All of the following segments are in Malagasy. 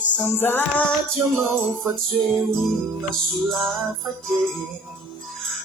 Sandat eu não fazer uma sulafake.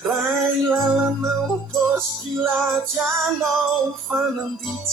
Rai lala não posso pilar já não fanandit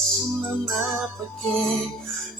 na pake.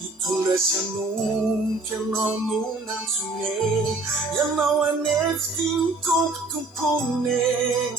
E tu nessa nunca não não sune. Eu não aneftim tu pune.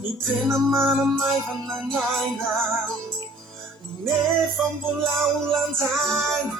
Ni tena mana mai vananyaina. Ne fambulau lanzai.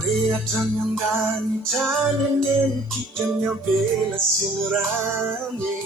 Reatan yang dani tanen den kita nyabela sinurani.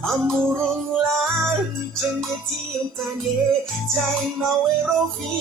Amurung lan tangeti tanye jai nawerovi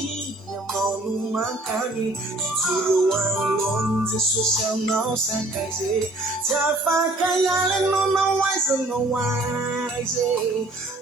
nyamonu makani ituruan lon sosial no sakaze jafa kayale no wise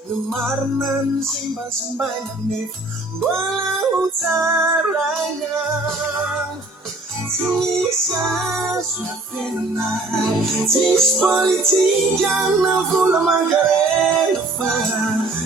numarnan simba nef bola utaranya. Tinha sua pena, diz politica na vula macarena fa,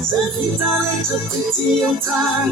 se vitale te tientan,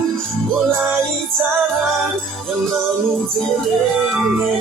bola itara, eu não terene,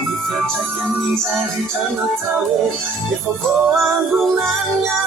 mi franja que mi zari tana tawe, e favor angunanya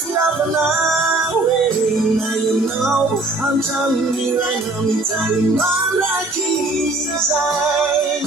tulavanawe, na you know, I'm telling you right now, me telling my lucky side.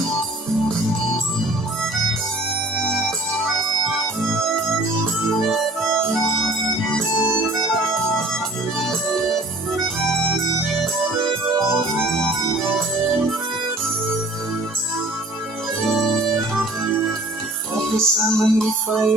Sana ni fai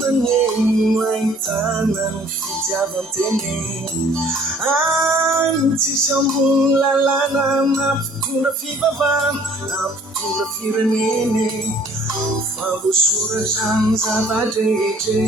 na nem waitana no fitiava tene anti shambula lana na putuna fiva van na putuna firenene favo sura janza vadeje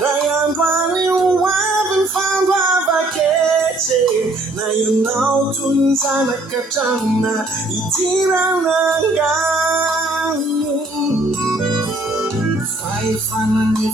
dayambani uwaven famba vakete na you know tunzana katana itira nangani. Fai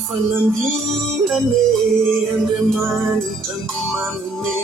fanandina ne ande manne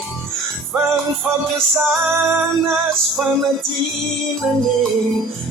fan fagesana spanadina ne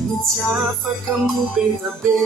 nitiafa kamu beta be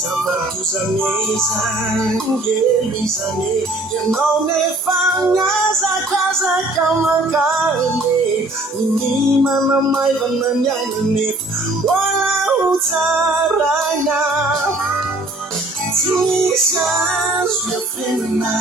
sabatu zaneza ngelizane you know ne fanya za kaza kama kale ni mana mai vananya ne wala utaranya. Tinha sua pena,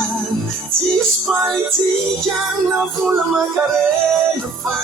dispolitica na vula macarena fa,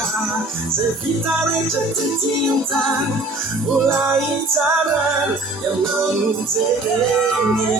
se vitale te tientan, bola itara, eu não terene,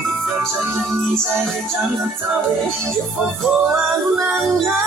mi franja que mi zari tana tawe, e favor angunanya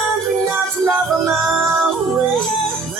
tulavanawe.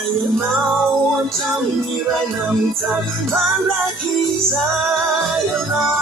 You know I'm telling you right now, I'm telling I'm like he's you know.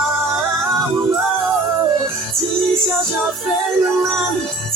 Tisha Jafena,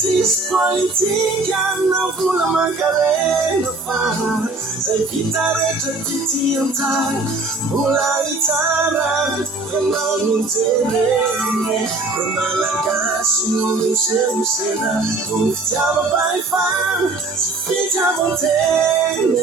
Tis Politica, no full of Macarena Farm. Say Kitare to Titi and Time, Ula Itara, and on Terene, from Malagashi, Usena, Ufjava by Farm, Sufita Montene,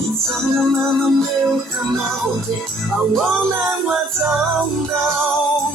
it's on an American mountain. I won't what's on now.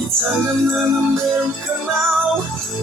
It's an American now.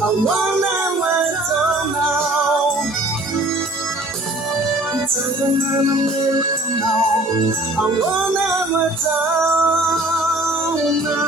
I won't what's on now. It's an American now. I won't what's on now.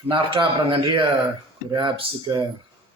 Finaritra aby ragnandria kory aby sika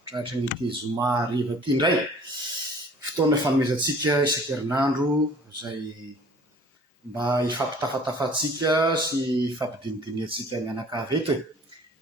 tratra ity zoma riva ty ndray fotoana fanomezantsika isan-kerinandro zay mba ifampitafatafatsika sy ifampidinidiniatsika mianakavy eto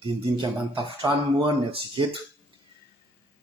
dinidinika ambany tafotrano moa ny atsika eto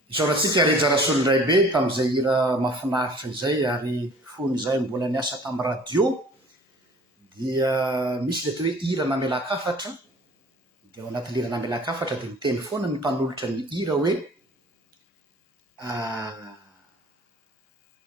isaorantsika rejarasolon ray be tamin'izay ira mahafinaritra izay ary fony izay mbola niasa tamin'ny radio dia misy le atao hoe ira namelakafatra dia ao anatin'ny ira namelakafatra dia miteny foana ny mpanolotra ny ira hoe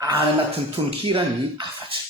any anatin'ny tononkira ny afatra.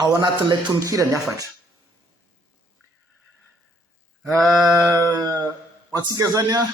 Ao anatin'ilay tononkira ny afatra. ho antsika zany a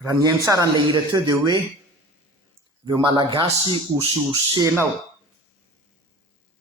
raha niaino tsara n'lay hira teo dia hoe ireo malagasy osiosena ao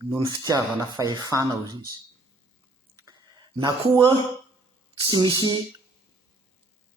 noho ny fitiavana fahefanao izy na koa tsy misy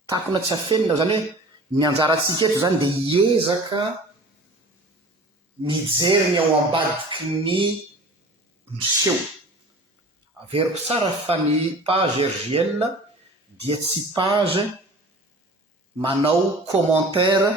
takona tsy afenina zany hoe ny anjarantsika eto zany dia hiezaka mijery ny ao ambadiky ny miseho. Averiko tsara fa ny page RGL dia tsy page manao commentaire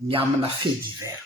ny amina fait divers.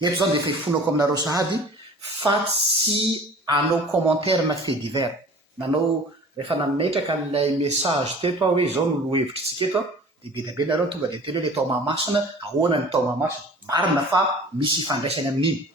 Eto zany dia efa hifonako aminareo sahady fa tsy anao commentaire na fait divers. Nanao rehefa nametraka n'ilay message teto hoe zao no lohevitrytsika eto dia be dia be nareo tonga dia teny hoe le tao Mahamasina ahoana ny tao Mahamasina, marina fa misy ifandraisany amin'iny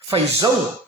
fa izao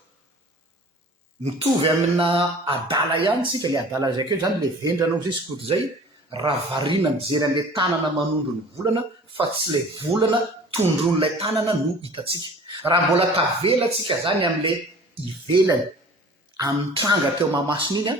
mitovy amina adala ihany tsika. Le adala zay keo zany le vendranao zay sikoto zay raha variana mijery an'ilay tanana manondro ny volana fa tsy ilay volana tondron'ilay tanana no hitatsika. Raha mbola tavelatsika zany amin'ilay ivelany amin'ny tranga teo Mahamasina iny a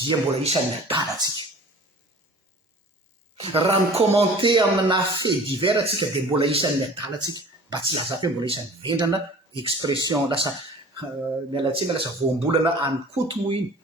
dia mbola isan'ny adala tsika. Raha micommente amina fait divers atsika dia mbola isan'ny adala tsika mba tsy lazaty hoe mbola isan'ny vendrana expression lasa mialatsina lasa voambolana any koto moa iny.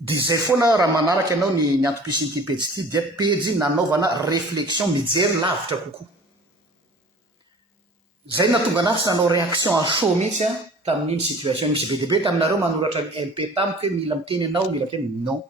Dia zay foana raha manaraka ianao ny antom-pisin'ity pejy ity dia pejy nanaovana réflexion mijery lavitra kokoa. Zay natonga anazy tsy nanao réaction à chaud mihitsy a tamin'iny situation misy be dia be taminareo manoratra ny MP tamiko hoe mila miteny ianao mila miteny non.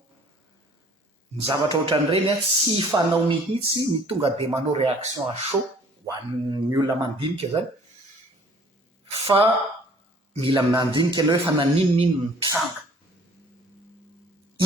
Ny zavatra ohatran'ireny a tsy fanao mihitsy ny tonga dia manao réaction à chaud ho an'ny olona mandinika zany fa mila minandinika ianao hoe fa naninonino ny mpisanga,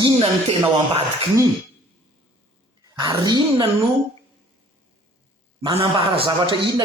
inona ny tena ao ambadiky niny ary inona no manambara zavatra, inona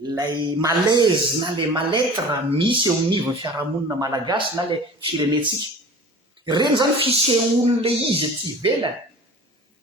lay malaise na le maletra misy eo amin'ivon'ny fiarahamonina malagasy na le firenetsika. Ireny zany fisehoan'le izy ety ivelany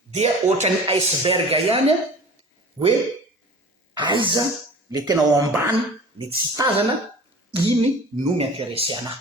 dia ohatran'ny iceberg ihany a hoe aiza le tena ao ambany le tsy tazana, iny no miinteresse anahy.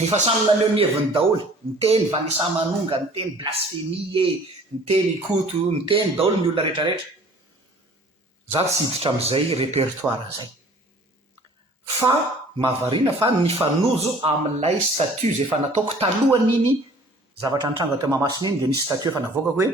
Efa samy naneo ny heviny daholo, miteny vanisa manonga, miteny blasphemie, miteny koto, miteny daholo ny olona rehetrarehetra. Za tsy hiditra amin'izay répertoire zay fa mahavariana fa ny fanojo amin'ilay statut zay efa nataoko talohany iny zavatra nitranga teo Mahamasina iny dia nisy statut efa navoaka hoe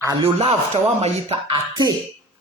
aleo lavitra ho aho mahita ate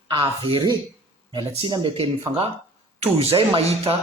avere mialatsina amin'ilay teny mifangaro toy izay mahita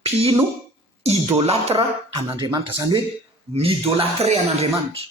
mpino idolatra an'Andriamanitra, zany hoe midolatre an'Andriamanitra.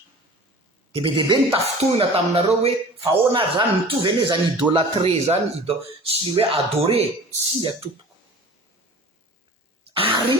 Dia be dia be ny tafitohina taminareo hoe fa ahoana ary zany mitovy anie zany idolatre zany sy hoe adore sy le tompoko. Ary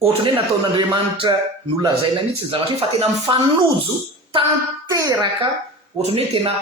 ohatrany hoe nataon'Andriamanitra nolazaina mihitsy ny zavatra fa tena mifanojo tanteraka, ohatrany hoe tena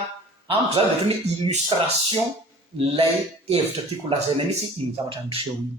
amiko zany dia ohatrany hoe illustration lay hevitra tiako lazaina mihitsy iny zavatra niseho iny.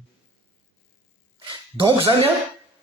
Donc zany a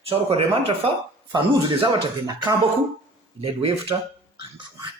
tsaorako Andriamanitra fa fanojo le zavatra dia nakambako ilay lohevitra androany.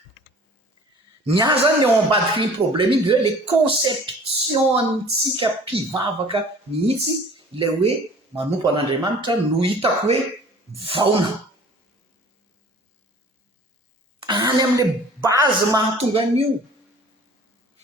Ny ahy zany ao ambadiky ny problème iny dia hoe le conception antsika mpivavaka mihitsy ilay hoe manompo an'Andriamanitra no hitako hoe vaona any amin'le base mahatonga an'io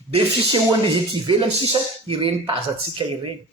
be fisehoan'izy ety ivelany sisa ireny tazantsika ireny.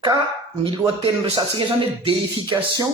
Ka ny lohateny resantsika zany hoe déification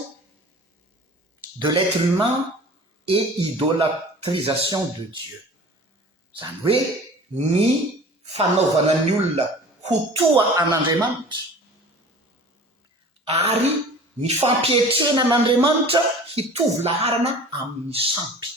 de l'être humain et idolâtrisation de Dieu. Zany hoe ny fanaovana ny olona ho toa an'Andriamanitra ary ny fampietrena an'Andriamanitra hitovy laharana amin'ny sampy.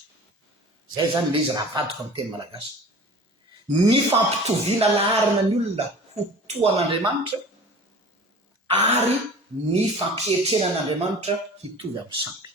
Zay zany le izy raha vadiko amin'ny teny malagasy. Ny fampitoviana laharana ny olona ho toa an'Andriamanitra ary ny fampietrena an'Andriamanitra hitovy amin'ny sampy.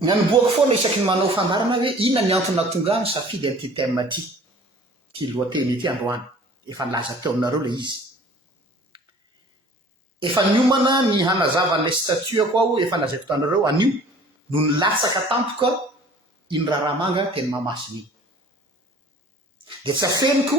Ny anomboako foana isaky ny manao fandarana hoe inona ny antony nahatonga any safidy an'ity thème ty lohateny ity androany. Efa nilaza teo aminareo le izy. Efa niomana ny hanazava an'ilay statuako aho, efa lazaiko tanareo anio no nilatsaka tampoka iny raharamanga teny Mahamasina iny. Dia tsy afeniko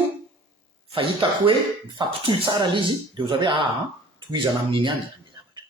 fa hitako hoe mifampitohy tsara l izy de oza hoe tohizana amin'iny any zany le zavatra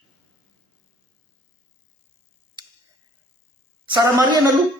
tsara mariana aloha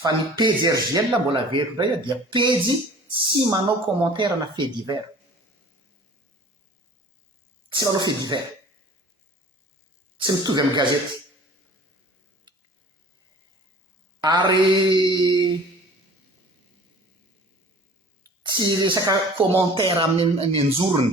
fa ny pejy RGL mbola veriko ndray dia pejy tsy manao commentaire na fait divers tsy manao fait divers tsy mitovy amin'ny gazety ary tsy resaka commentaire amin'ny anjorony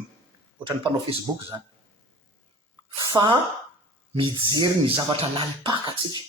ohatra ny mpanao Facebook zany fa mijery ny zavatra lalipaka atsika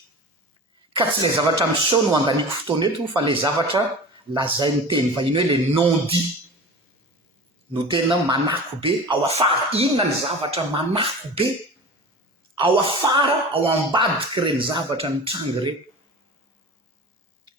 ka tsy lay zavatra miseho no andaniko fotoana eto fa lay zavatra lazay ny teny vahiny hoe le non dit no tena manako be ao afara inona ny zavatra manako be ao afara ao ambadiky reny zavatra mitrangy reny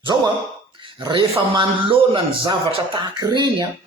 zao rehefa manoloana ny zavatra tahaka reny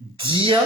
dia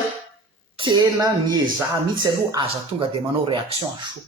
tena miezaha mihitsy aloha aza tonga de manao réaction so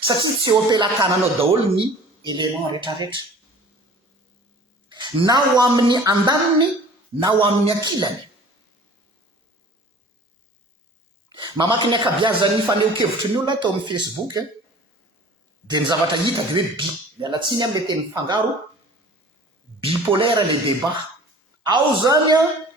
satria tsy eo ampelantananao daholo ny élément rehetrarehetra na ho amin'ny andaniny na ho amin'ny ankilany mamaky ny akabiazany faneho-kevitry ny olona tao amin'ny Facebook de ny zavatra hita de hoe mialatsiny amle teny fangaro bipolaire le débat ao zany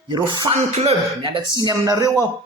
ireo fan club mialatsiny aminareo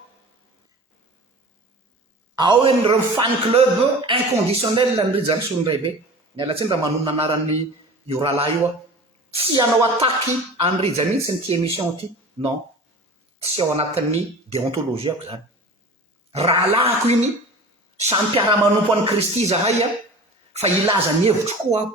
ao ireo fan club inconditionnel ny rijany sonindray be mialatsiny raha manonona anaran'ny io rahalahy io tsy anao ataky anrija mihitsy ny ty émission ty non tsy ao anatin'ny déontologie ako zany rahalahiko iny samy mpiara-manompo an'i Kristy zahay fa ilaza ny hevitro koa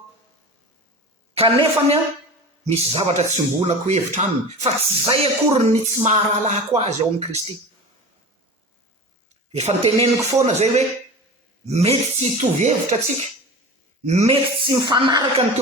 kanefany misy zavatra tsy mbonako hevitra aminy fa tsy zay akory ny tsy maharahalahako azy ao amin'ny Kristy efa niteneniko foana zay hoe mety tsy hitovy hevitra atsika mety tsy mifanaraka ny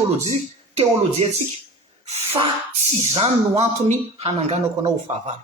teolojia atsika fa tsy zany no antony hananganako anao ho fahavalo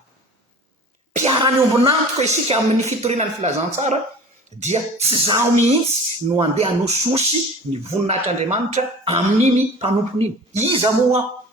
mpiarany ombonantoko isika amin'ny fitorinan'ny filazantsara dia tsy zaho mihitsy no andeha nososy ny voninahitr'Andriamanitra amin'iny mpanompon'iny iza moa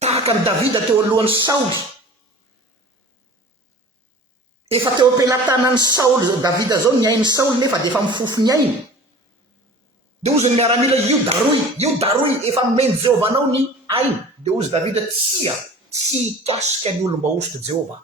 tahaka ny Davida teo alohan'ny Saoly efa teo ampelantanan'ny Saoly Davida zao ny ain'ny Saoly nefa de efa mifofo ny ainy de ozy ny miaramila io daroy efa mimeny Jehova anao ny ainy de ozy Davida tsy hikasika ny olom-baositra Jehova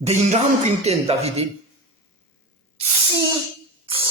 de indramiko iny teny Davida iny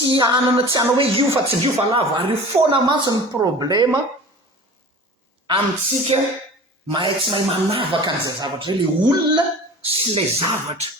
tsy anana tsy anao hoe io fa tsy io fa lava ary foana matsy ny problema amitsika mahay tsy mahay manavaka an'izay zavatra le olona sy le zavatra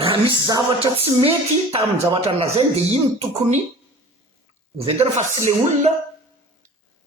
raha misy zavatra tsy mety tamin'ny zavatra nlazainy de iny tokony oventana fa tsy le olona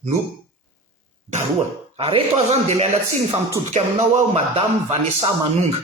no daroana ary eto aho zany de mialatsiny fa mitodika aminao aho madame Vanessa Manonga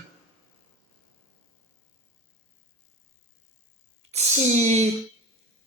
tsy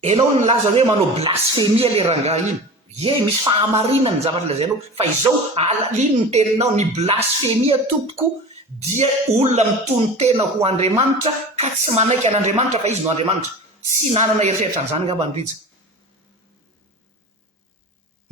enao nylaza hoe manao blasphemie le rangahy iny misy fahamarinany ny zavatra lazainao fa izao aliny ny teninao ny blasphemie tompoko dia olona mitony tena ho Andriamanitra ka tsy manaiky an'Andriamanitra fa izy no Andriamanitra tsy nanana eritreritra an'izany ngamba nyrija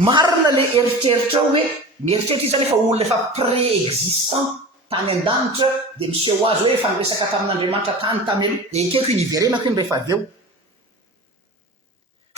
marina le eritreritra hoe mieritreritra izy zany efa olona efa pré-existant tany an-danitra de miseho azy hoe efa niresaka tamin'Andriamanitra tany tamelo ekeko iny iverenako iny rehefa avy eo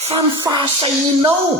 fa ny fahasahinao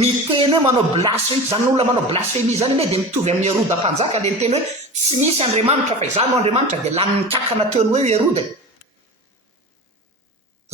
ny teny hoe manao blasphemie zany olona manao blasphemie zany hoe de mitovy amin'ny Heroda-mpanjaka le nyteny hoe tsy misy Andriamanitra fa izany no Andriamanitra de lany nikakana teony hoe Heroda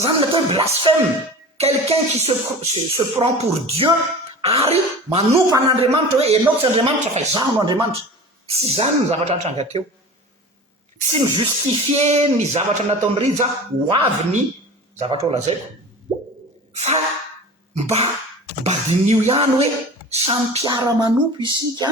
zany natao hoe blasphème quelqu'un qui se prend pour Dieu ary manompa an'Andriamanitra hoe enao tsy Andriamanitra fa izany no Andriamanitra tsy zany ny zavatra nitranga teo tsy mijustifie ny zavatra nataony rija ho avy ny zavatra ho lazaiko fa mba dinio ihany hoe samy mpiara-manompo isika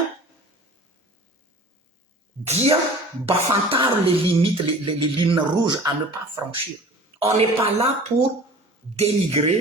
dia mba fantaro les limites les lignes rouges à ne pas franchir on n'est pas là pour dénigrer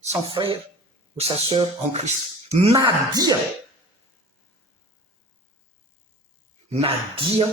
son frère ou sa sœur en Christ na dia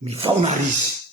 mivaona rizy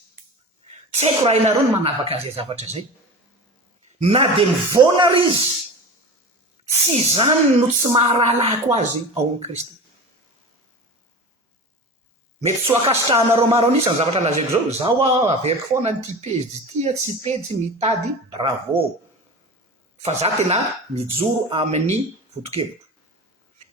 tsy haiko raha inareo ny manavaka zay zavatra zay na de mivaona rizy tsy zany no tsy maharahalahiko azy ao amin'i Kristy. Mety tsy ho akasitrahanareo maro anisany zavatra lazaiko zao. Zaho averiko foana nyty pejy ty, tsy pejy mitady bravo, fa za tena mijoro amin'ny votokevitro.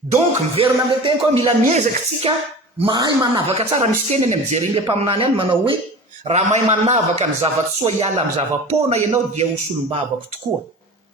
Donc miverina amle teny koa mila miezaky tsika mahay manavaka tsara. Misy teny eny mijery iny mpaminany any manao hoe raha mahay manavaka ny zavatsoa hiala amin'ny zavapona ianao dia osolombavako tokoa.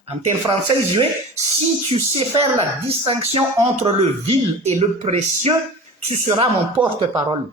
Amin'ny teny frantsay izy hoe si tu sais faire la distinction entre le vil et le précieux, tu seras mon porte-parole.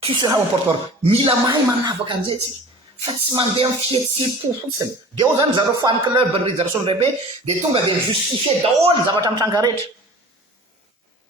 Tu seras mon porte-parole. Mila mahay manavaka an'izay tsika, fa tsy mandeha amin'ny fihetsepo fotsiny. Dia ao zany zareo fan club ny Rizarson Rebe dia tonga dia justifie daholo zavatra mitranga rehetra.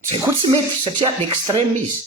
Zay koa tsy mety satria l'extrême izy.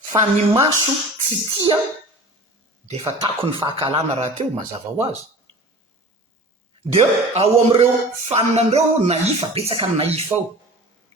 Fa ny maso tsy tia dia efa tako ny fahakalana raha teo mazava ho azy. Dia ao amin'ireo faninandreo naifa, betsaka ny naifa ao,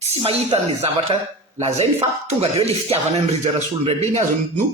tsy mahita ny zavatra lazainy fa tonga dia hoe le fitiavana ny Rizarson Rebe ny azy no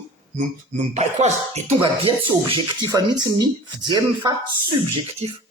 mibaiko azy, dia tonga dia tsy objectif mihitsy ny fijeriny fa subjectif.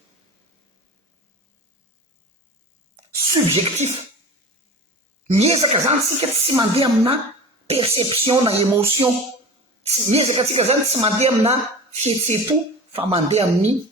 Subjectif. Miezaka zany tsika tsy mandeha amina perception na émotion. Miezaka tsika zany tsy mandeha amina fihetsepo fa mandeha amin'ny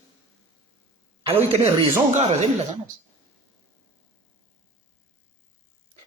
alors hitany hoe raison gara zay milazana azy.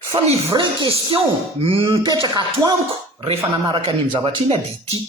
Fa ny vraie question mipetraka ato amiko rehefa nanaraka an'iny zavatra iny a dia ity: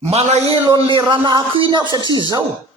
malahelo an'le ranahako iny aho satria zao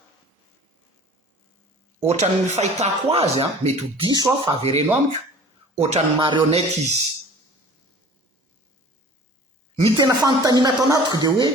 ohatran'ny fahitako azy mety ho diso aho fa avereno amiko, ohatran'ny marionnette izy. Ny tena fanontaniana ato anatiko dia hoe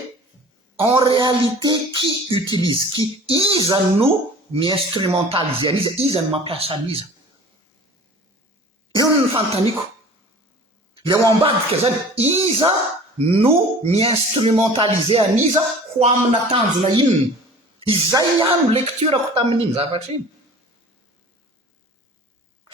en réalité qui utilise qui? Iza no mi-instrumentaliser an'iza, iza no mampiasa an'iza? Eo ny fanontaniako. Le ao ambadika zany, iza no mi-instrumentaliser an'iza ho amina tanjona inona? Izay ihany lecturako tamin'iny zavatra iny.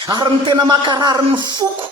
Ary ny tena makarary ny foko,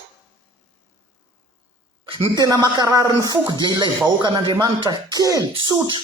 ny tena makarary ny foko dia ilay vahoaka an'Andriamanitra kely tsotra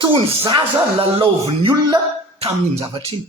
toy ny zaza lalaovin'ny olona tamin'iny zavatra iny.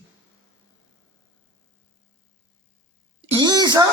Iza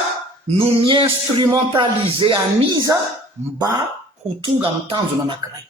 no mi-instrumentaliser an'iza mba ho tonga amin'ny tanjona anankiray.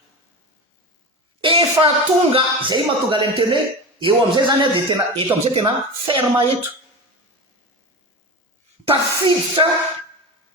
Efa tonga zay mahatonga ilay miteny hoe eo amin'izay zany dia tena eto amin'izay tena ferma eto. Tafiditra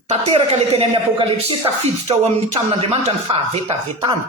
tanteraka ilay teny amin'ny apokalypsy, tafiditra ao amin'ny tranon'Andriamanitra ny fahavetavetana.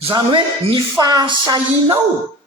Zany hoe ny fahasahinao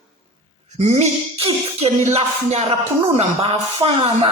mikitika ny lafiny ara-pinoana mba hahafahana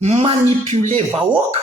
manipuler vahoaka.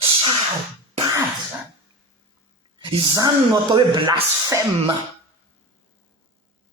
Sarobady zany. Izany no atao hoe blasphème.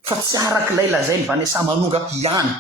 Fa tsy arak'ilay lazainy Vanessa Manonga ihany.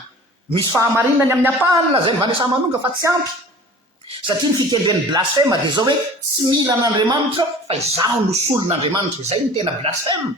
Misy fahamarinany amin'ny ampahany lazainy Vanessa Manonga fa tsy ampy. Satria ny fitendren'ny blasphème dia zao hoe tsy mila an'Andriamanitra fa izaho no solon'Andriamanitra. Izay ny tena blasphème.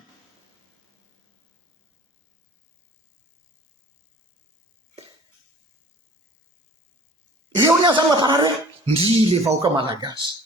Eo ny aho zany mamparary hoe ndry le vahoaka malagasy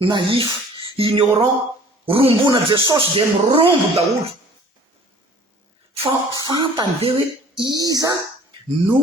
naif, ignorant, rombona Jesosy dia mirombo daholo. Fa fantany ve hoe iza no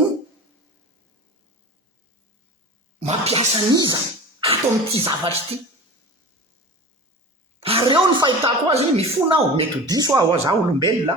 mampiasa an'iza ato amin'ity zavatra ity? Ary eo ny fahitako azy mifona aho, mety ho diso aho, zaho olombelona,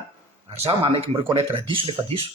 ary zaho manaiky mireconnaître diso rehefa diso.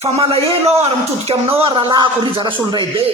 Fa malahelo aho ary mitodika aminao aho rahalahako Rizarson Rebe.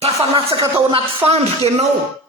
Tafalatsaka tao anaty fandrika ianao.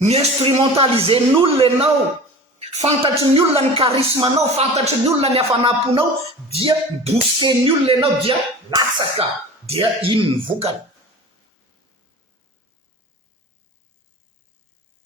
Mi-instrumentaliser ny olona ianao. Fantatry ny olona ny karismanao, fantatry ny olona ny hafanamponao, dia booster ny olona ianao dia latsaka. Dia ino ny vokany?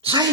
Zay.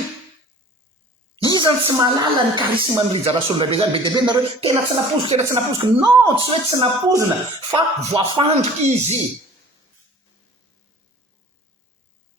Iza ny tsy malala ny karisma ny Rizarson Rebe zany? Be dia be nareo tena tsy napoziko, tena tsy napoziko. Non, tsy hoe tsy napozina, fa voafandrika izy.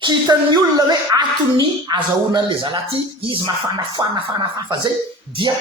Hitan'ny olona hoe atony azahoana an'ilay zalaty, izy mafanafafa zay, dia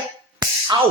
ao.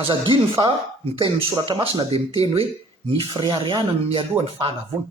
azadiny fa miteny ny soratra masina dia miteny hoe ny friariana no mialoha ny fahalavona.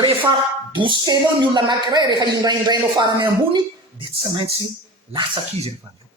Rehefa bosenao ny olona anankiray, rehefa indraindrainao farany ambony dia tsy maintsy latsaka izy rehefa aveo.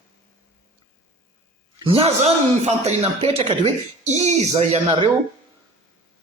Ny azy zany ny fanontaniana mipetraka dia hoe iza ianareo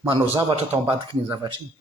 manao zavatra tao ambadiky ny zavatra iny.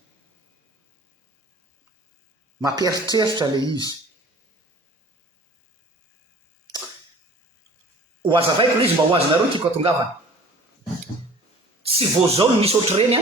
Mampieritreritra le izy. Ho azavaiko le izy mba ho azonareo tiako atongavana. Tsy vao zao no misy ohatr'ireny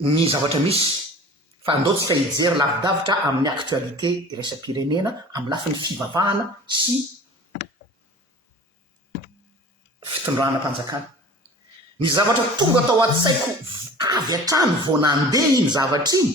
ny zavatra misy, fa andaotsika hijery lavidavitra amin'ny aktualité irasam-pirenena amin'ny lafin'ny fivavahana sy fitondrana-panjakana. Ny zavatra tonga tao an-tsaiko avy hatrany vao nandeha iny zavatra iny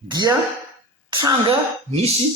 dia tranga misy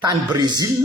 tany Brésil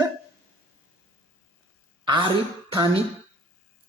ary tany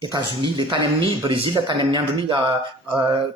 États-Unis. Le tany amin'ny Brésil tany amin'ny androny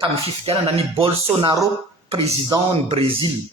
tamin'ny fifidianana ny Bolsonaro président ny Brésil,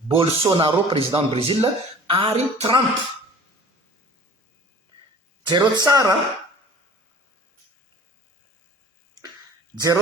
Bolsonaro président ny Brésil ary Trump. Jereo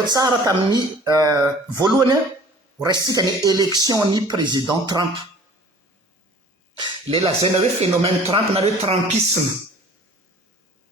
tsara tamin'ny voalohany ho raisitsika ny élection ny président Trump. Le lazaina hoe phénomène Trump na hoe Trumpisme.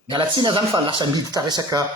Mialatsina zany fa lasa miditra resaka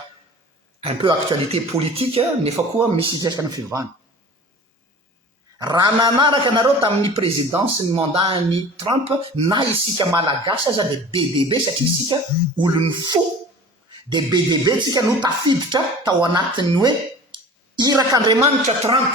un peu actualité politique nefa koa misy resaka fivavahana. Raha nanaraka anareo tamin'ny présidence ny mandat ny Trump na isika malagasy aza dia be dia be satria isika olony fo dia be dia be tsika no tafiditra tao anatiny hoe irak'Andriamanitra Trump.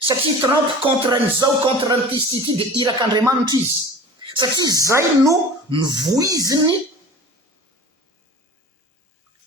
Satria Trump contre an'izao contre an'ity dia irak'Andriamanitra izy. Satria zay no nivoiziny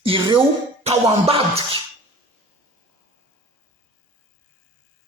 ireo tao ambadika.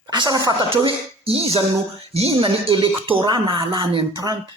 Asa raha fantatra hoe inona ny électorat nahalany an'i Trump.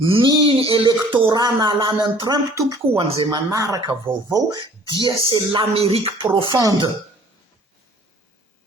Ny électorat nahalany an'i Trump tompoko ho an'izay manaraka vaovao dia c'est l'Amérique profonde.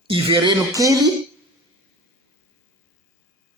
Ivereno kely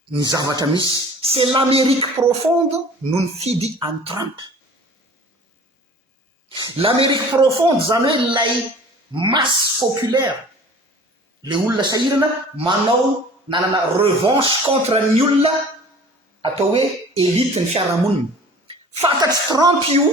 ny zavatra misy. C'est l'Amérique profonde no nifidy an'i Trump. L'Amérique profonde zany hoe lay masse populaire. Le olona sahirana manao nanana revanche contre ny olona atao hoe élite ny fiarahamonina. Fantatry Trump io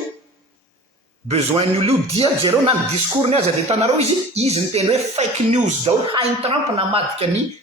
besoin ny olo io dia jereo na ny discours ny aza dia hitanareo izy ny teny hoe fake news zao. Hainy Trump namadika ny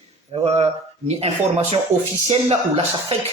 information officielle ho lasa fake.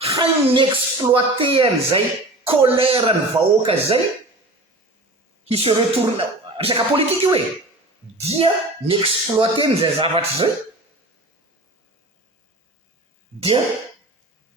Hainy ny exploiter an'izay colère ny vahoaka zay hisy retourne resaka politique io e dia ny exploiter n'izay zavatra zay dia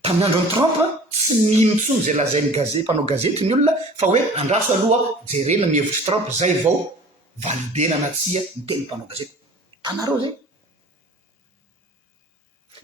tamin'ny andron'ny Trump tsy minontsony zay lazain'ny gazety mpanao gazety ny olona fa hoe andraso aloha jerena ny hevitry Trump zay vao validena natsia ny teny mpanao gazety. Tanareo zay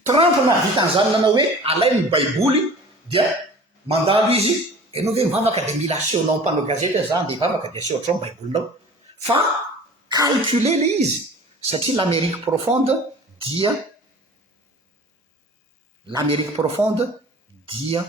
Trump navita an'izany nanao hoe alainy ny baiboly dia mandalo izy ianao ve mivavaka dia mila asehonao mpanao gazety zany dia hivavaka dia asehotrao ny baibolinao fa calculer le izy satria l'Amérique profonde dia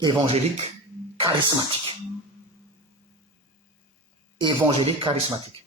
évangélique charismatique. Évangélique charismatique.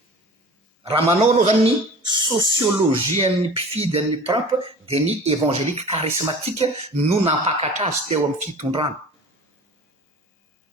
Raha manao aloha zany ny sociologie ny mpifidy amin'ny Trump dia ny évangélique charismatique no nampakatra azy teo amin'ny fitondrana.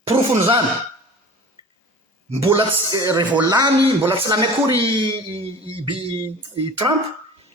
Profony zany mbola tsy revolany, mbola tsy lany akory i Trump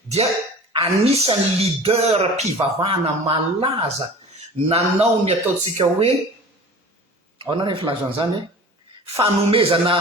dia anisan'ny leader mpivavahana malaza nanao ny ataontsika hoe aona ny filazan'izany fanomezana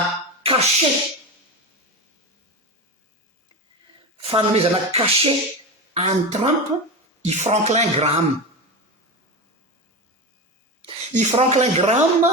cachet an Trump i Franklin Graham. I Franklin Graham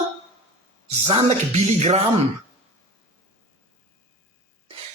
zanaky Billy Graham.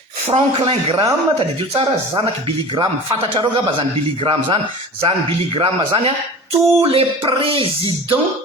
Franklin Graham tadidio tsara zanaky Billy Graham. Fantatrareo ngamba zany Billy Graham zany. Zany Billy Graham zany tous les présidents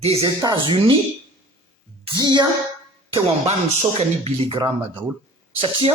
des États-Unis dia teo ambanin'ny saokany Billy Graham daholo satria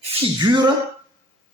figure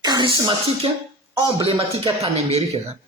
charismatique emblématique tany Amerika zany.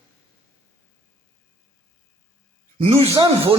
noho izany vao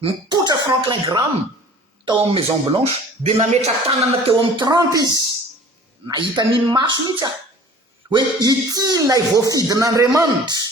mipotra Franklin Graham tao amin'ny Maison Blanche dia nametra tanana teo amin'ny 30 izy nahita niny maso mihitsy aho hoe ity ilay voafidin'Andriamanitra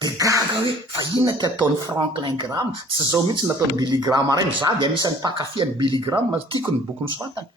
dia gaga hoe fa inona ty ataony Franklin Graham tsy zao mihitsy nataony Billy Graham reny za dia anisan'ny mpankafyany Billy Graham tiako ny boky nosoratany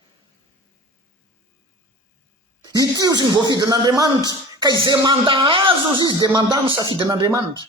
ity ozy ny voafidin'Andriamanitra ka izay manda azo ozy izy dia manda ny safidin'Andriamanitra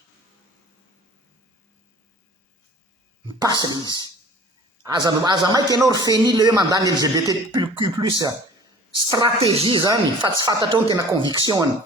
mipasina izy aza maika ianao ry feny le hoe mandany LGBTQ+ stratégie zany fa tsy fantatra ao ny tena conviction any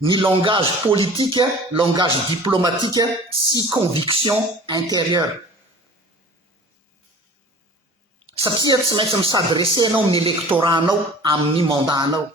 ny langage politique langage diplomatique sy conviction intérieure satria tsy maintsy misadresse anao amin'ny électoranao amin'ny mandanao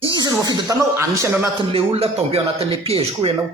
izy ny voafidy tanao anisany anatin'le olona tombe anatin'le piège koa ianao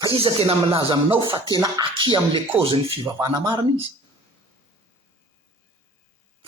fa izy tena milaza aminao fa tena aki amin'le cause ny fivavahana marina izy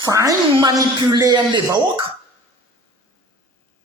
fa ainy manipuler an'le vahoaka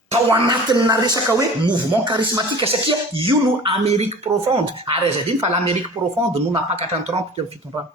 tao anatin'ny na resaka hoe mouvement charismatique satria io no Amérique profonde ary aza diny fa l'Amérique profonde no napakatra ny Trump teo amin'ny fitondrana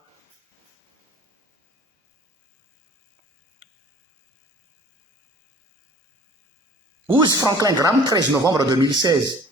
ozy Franklin Graham 13 novembre 2016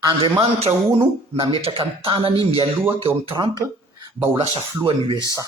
Andriamanitra ono nametraka ny tanany mialoha teo amin'ny Trump mba ho lasa filohan'ny USA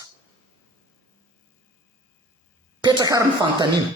petraka ary ny fanontaniana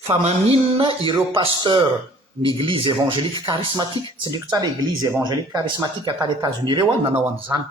fa maninona ireo pasteur n'église évangélique charismatique tsy ndreko tsara église évangélique charismatique atany États-Unis ireo nanao an'izany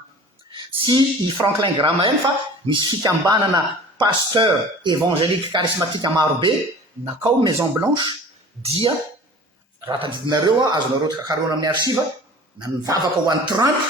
sy i Franklin Graham eny fa misy fikambanana pasteur évangélique charismatique marobe nakao Maison Blanche dia raha tadidinareo azonareo takakarona amin'ny arsiva na nivavaka ho an'ny Trump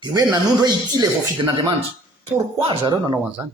dia hoe nanondro hoe ity le voafidin'Andriamanitra pourquoi zareo nanao an'izany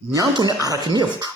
ny antony araky ny hevitro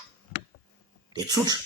dia tsotra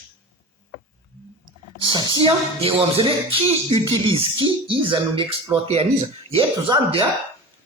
satria eo amin'izay hoe qui utilise qui iza no miexploité an'iza eto zany dia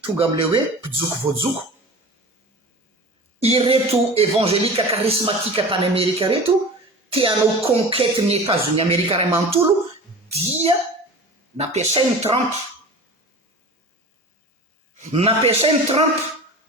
tonga amin'le hoe mpijoko voajoko ireto évangélika charismatique tany Amerika reto teanao conquête ny États-Unis Amerika ray manontolo dia nampiasainy Trump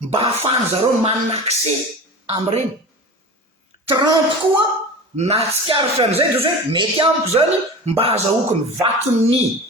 mba hahafahany zareo manana accès amin'ireny Trump koa na tsikaritra an'izay zao hoe mety amiko zany mba hazahoako ny vatony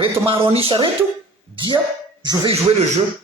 reto maro anisa reto dia je vais jouer le jeu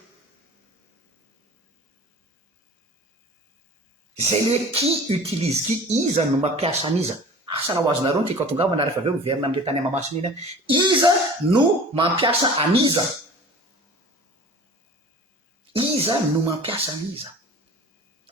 zay le hoe qui utilise qui iza no mampiasa an'iza asana ho azonareo ny tikatongavana rehefa aveo miverina amin'le tany amamasina iny iza no mampiasa an'iza iza no mampiasa an'iza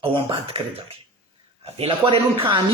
ao ambadika redatra avela koa aloha ny kany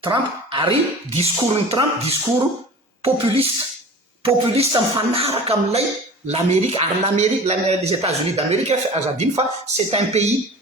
Trump ary discours ny Trump discours populiste mifanaraka amin'ilay l'Amérique ary l'Amérique les États-Unis d'Amérique azadiny fa c'est un pays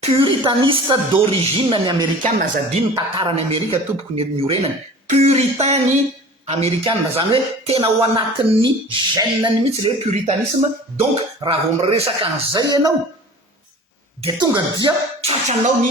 puritaniste d'origine ny américaine azadiny tantarany Amerika tompoko ny orenany puritain ny américaine zany hoe tena ho anatin'ny gène-ny mihitsy le hoe puritanisme donc raha vao miresaka an'izay ianao dia tonga dia tratranao ny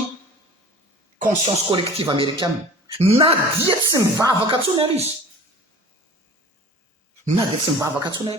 conscience collective américaine na dia tsy mivavaka antsony ary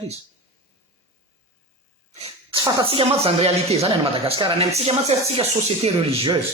izy tsy fantatsika matsy zany réalité zany any Madagasikara any amintsika matsy atsika société religieuse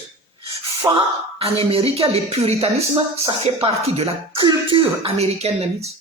fa en Amérique le puritanisme ça fait partie de la culture américaine mihitsy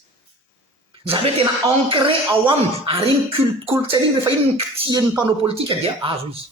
zany hoe tena ancré ao aminy ary iny culture iny rehefa iny ny kitian'ny mpanao politika dia azo izy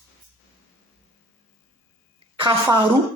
ka faharoa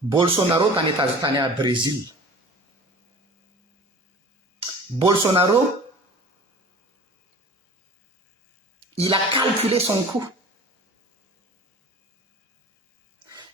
Bolsonaro tany a Brésil Bolsonaro il a calculé son coût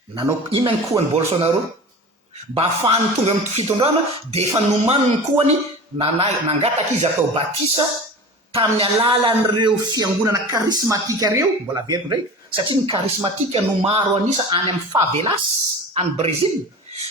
nanao ina ny kohany Bolsonaro mba hafahany tonga amin'ny fitondrana dia efa nomany ny kohany nangataka izy atao batisa tamin'ny alalan'ireo fiangonana charismatique reo mbola veriko ndray satria ny charismatique no maro anisa any amin'ny favelas any Brésil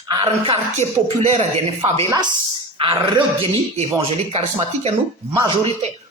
ary ny quartier populaire dia ny favelas ary reo dia ny évangélique charismatique no majoritaire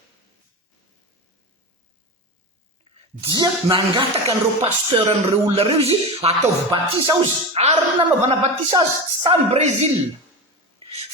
dia nangataka an'ireo pasteur an'ireo olona reo izy ataovy batisa ao izy ary nanaovana batisa azy tsy tany Brésil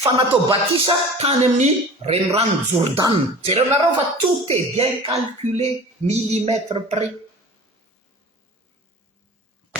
fa natao batisa tany amin'ny renirano Jordan. Jereo nareo fa tout est bien calculé millimètre près.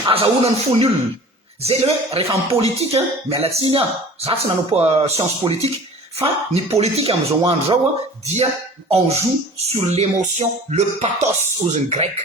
Azahoana ny fony olona zay le hoe rehefa amin'ny politika mialatsiny za tsy nanao science politique fa ny politique am'izao andro zao dia on joue sur l'émotion, le pathos aux grec.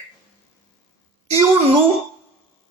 Io no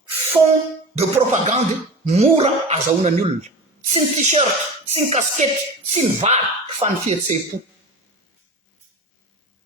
fond de propagande mora azahoana ny olona, tsy ny t-shirt, tsy ny casquette, tsy ny vary fa ny fihetseham-po.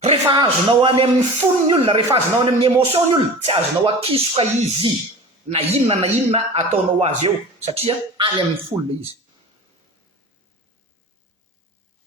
Rehefa azonao any amin'ny fon'ny olona, rehefa azonao any amin'ny émotion ny olona, tsy azonao akisoka izy na inona ataonao azy eo satria any amin'ny folona izy.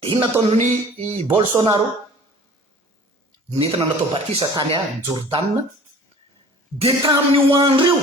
Inona ataon'ny Bolsonaro nentina natao batisa tany Jordan dia tamin'io andro io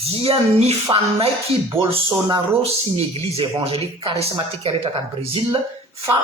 dia nifanaiky Bolsonaro sy ny église évangélique charismatique rehetra tany Brésil fa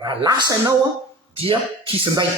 raha lasa ianao dia kisinday.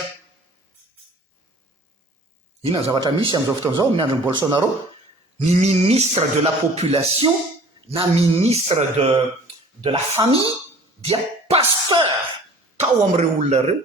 Inona ny zavatra misy amin'izao fotoan'izao amin'ny andron'ny Bolsonaro? Ny ministre de la population na ministre de la famille dia pasteur tao amin'ireo olona reo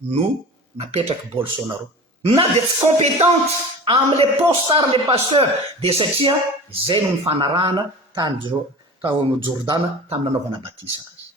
no napetraky Bolsonaro. Na dia tsy compétente amin'le poste ary le pasteur dia satria zay no nifanarahana tao amin'ny Jordan tamin'ny nanaovana batisa azy.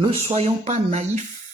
Ne soyons pas naïfs.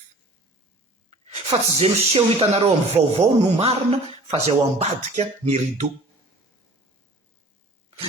Fa tsy zay miseho hitanareo amin'ny vaovao no marina fa zay ao ambadika ny rideau.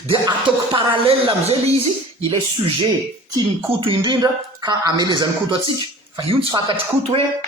Dia ataoko parallèle am'izay le izy ilay sujet tia ny koto indrindra ka amelezan'ny koto atsika fa io tsy fantatry koto hoe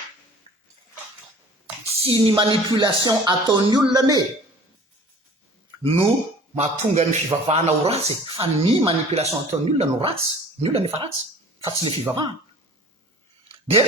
sy ny manipulation ataon'ny olona ne no mahatonga ny fivavahana ho ratsy fa ny manipulation ataon'ny olona no ratsy, ny olona nefa ratsy fa tsy le fivavahana. Dia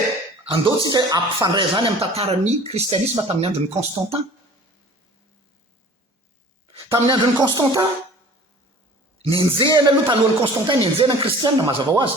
andao tsika ampifandray zany amin'ny tantaran'ny kristianisme tamin'ny andron'ny Constantin. Tamin'ny andron'ny Constantin nenjehana aloha talohan'ny Constantin nenjehana ny kristianina mazava ho azy.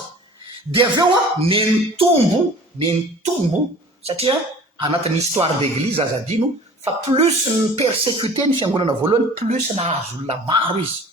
Dia aveo nentombo satria anatin'ny histoire d'église azadino fa plus ny persécuté ny fiangonana voalohany plus nahazo olona maro izy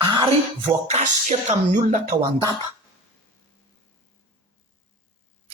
ary voakasika tamin'ny olona tao andapa.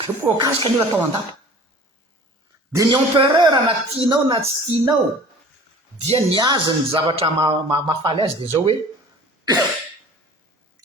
Voakasika ny olona tao andapa. Dia ny empereur na tianao na tsy tianao dia niaza ny zavatra mafaly azy dia zao hoe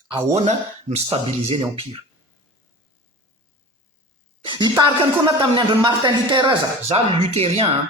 ahoana ny stabiliser ny empire. Hitarika ny koa na tamin'ny andron'ny Martin Luther aza za luthérien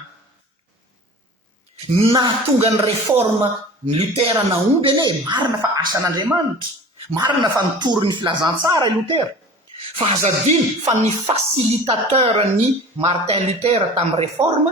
nahatonga ny réforme ny Luther naomby ane marina fa asan'Andriamanitra, marina fa nitory ny filazantsara i Luther, fa azadiny fa ny facilitateur ny Martin Luther tamin'ny réforme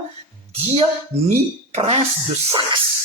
dia ny prince de Saxe.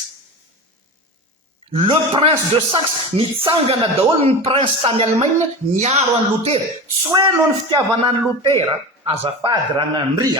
Le prince de Saxe nitsangana daholo ny prince tany Allemagne niaro an'ny Luther. Tsy hoe no ny fitiavana ny Luther azafady raha nandry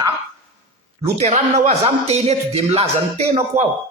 Lutheranina ho azy miteny eto dia milaza ny tenako aho.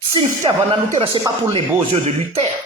Tsy ny fitiavana ny Luther, c'est pas pour les beaux yeux de Luther.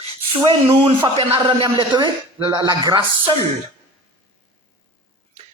Tsy hoe no ny fampianarana ny amin'ilay atao hoe la grâce seule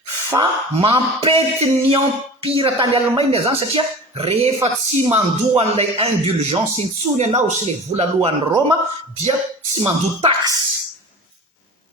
fa mampety ny empire tany Allemagne zany satria rehefa tsy mandoa an'ilay indulgence intsony ianao sy le vola alohan'ny Roma dia tsy mandoa taxe.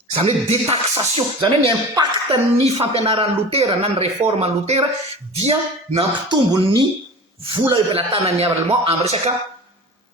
Zany hoe détaxation, zany hoe ny impact ny fampianaran'ny Luther na ny réforme ny Luther dia nampitombo ny vola ivelantanan'ny Allemand amin'ny resaka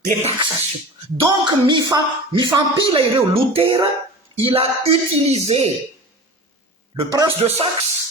détaxation. Donc mifampila ireo Luther, il a utilisé le prince de Saxe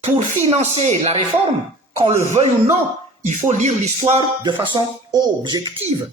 pour financer la réforme, qu'on le veuille ou non. Il faut lire l'histoire de façon objective.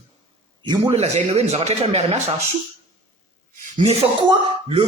Io moa lazaina hoe ny zavatra rehetra miara-miasa asoa. Nefa koa ny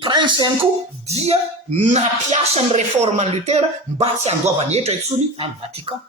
prince ihany koa dia nampiasa ny réforme ny Luther mba tsy andoavany hetra intsony any Vatican.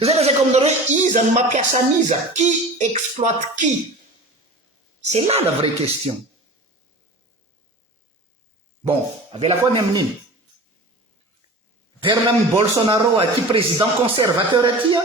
Zay lazaiko aminareo hoe iza no mampiasa aniza, qui exploite qui? C'est là la vraie question. Bon, avela koa ny amin'iny verina amin'ny Bolsonaro aty président conservateur aty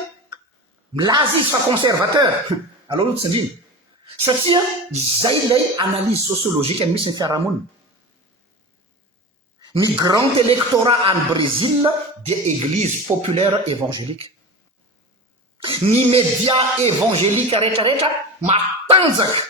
milaza izy fa conservateur aloha tsy ndrina satria izay ilay analyse sociologique misy ny fiarahamonina. ny grand électorat any Brésil dia église populaire évangélique. Ny média évangélika rehetrarehetra matanjaka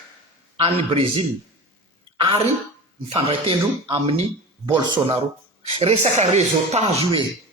any Brésil ary mifandray tendro amin'ny Bolsonaro. Resaka réseautage hoe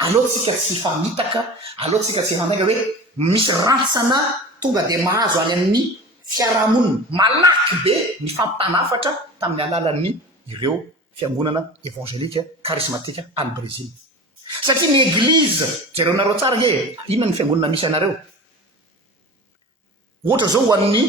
alohatsika tsy famitaka, alohatsika tsy fantanga hoe misy rantsana tonga de mahazo any amin'ny fiarahamonina malaky be ny fampanafatra tamin'ny alalan'ny ireo fiangonana évangélika charismatika any Brésil. Satria ny église jereo nareo tsara nge inona ny fiangonana misy anareo. Ohatra zao ho an'ny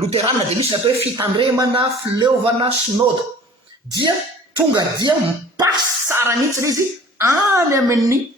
luterana de misy natao hoe fitandremana fileovana synode dia tonga dia mipasy tsara mihitsy izy any amin'ny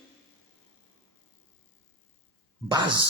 base,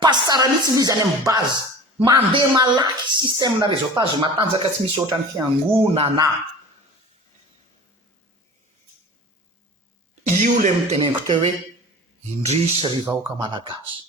pasy tsara mihitsy izy any amin'ny base, mandeha malaky système-na réseautage matanjaka tsy misy ohatran'ny fiangonana. Io le miteneniko teo hoe indrisy ry vahoaka malagasy,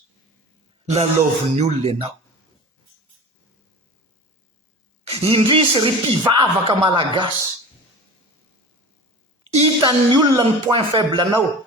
lalaovin'ny olona ianao, indrisy ry mpivavaka malagasy, hitan'ny olona ny point faible anao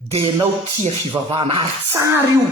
de ianao tia fivavahana ary tsara io,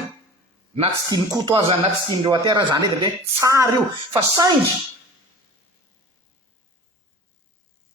na tsy tiany kotoaza na tsy tian'ireo atera zany edy hoe tsara io, fa saingy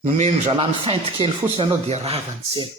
nomeny zalany feinty kely fotsiny anao dia ravany tsely,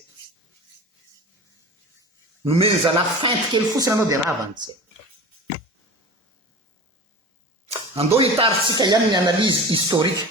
nomeny zalany feinty kely fotsiny anao dia ravany tsely. Andao hitaritsika ihany ny analyse historique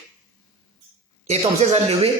eto amin'izay zany le hoe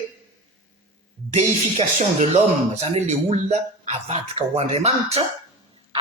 déification de l'homme, zany hoe le olona avadika ho Andriamanitra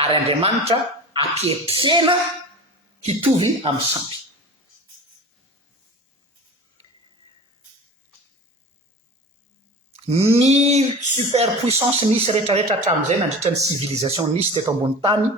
ary Andriamanitra ampiatrena hitovy amin'ny sampy. Ny superpuissance nisy rehetrarehetra hatramin'izay nandritra ny civilisation nisy teto ambony tany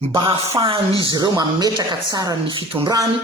mba hahafahan'izy ireo mametraka tsara ny fitondrany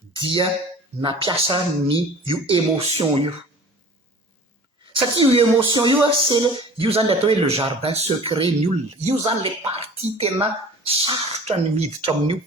dia nampiasa ny io émotion io. Satria io émotion io io zany le atao hoe le jardin secret ny olona, io zany le partie tena sarotra ny miditra amin'io.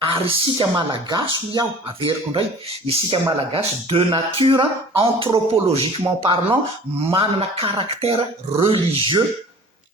Ary isika malagasy iaho averiko indray, isika malagasy de nature anthropologiquement parlant manana caractère religieux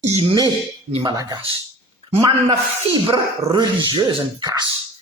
inné ny malagasy, manana fibre religieuse ny gasy.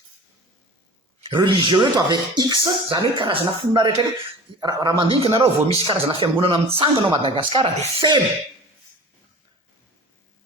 Religieux eto avec X zany hoe karazana fonina rehetra raha mandinika nareo vao misy karazana fiangonana mitsangana ao Madagasikara de feno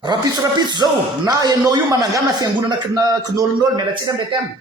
rapitsorapitso zao na ianao io manangana fiangonana kinôlinôly mialatsika ndraiky aminy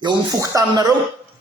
eo amin'ny fokotaninareo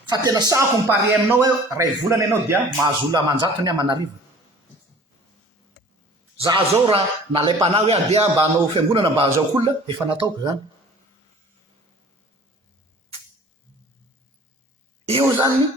fa tena sako mipari aminao hoe ray volana ianao dia mahazo olona manjatony Amanarivo. Za zao raha nalaim-panahy hoe adea mba hanao fiangonana mba azaoko olona efa nataoko zany. Eo zany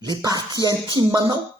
les parties intimes manao,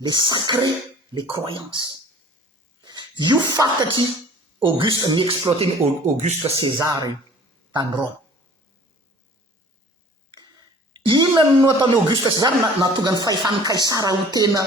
les sacrés, les croyances. Io fantatry Auguste ny exploité Auguste César tany Rome. Inona no ataony Auguste César nahatonga ny fahefan'ny Kaisara ho tena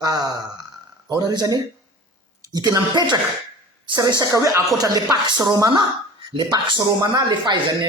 ahoana ry zany hoe hitena mipetraka sy resaka hoe akoatran'le Pax Romana. Le Pax Romana le fahaizany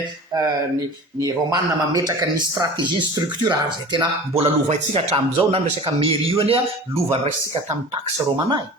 ny Romanina mametraka ny stratégie ny structure ary zay tena mbola lovaitsika hatramin'izao na resaka mairie io ania lovany raisitsika tamin'ny Pax Romana.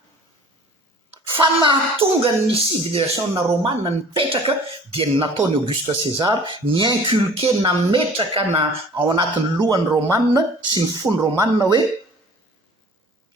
Fa nahatonga ny civilisation na Romanina nipetraka dia nataony Auguste César ny inculqué nametraka na ao anatin'ny lohan'ny Romanina sy ny fony Romanina hoe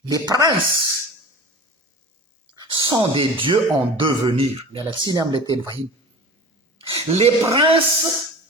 les princes sont des dieux en devenir. Mialatsiny amin'ilay teny vahiny. Les princes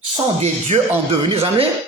sont des dieux en devenir. Zany hoe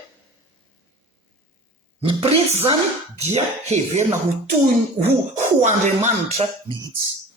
ny prince zany dia heverina ho toy ho Andriamanitra mihitsy.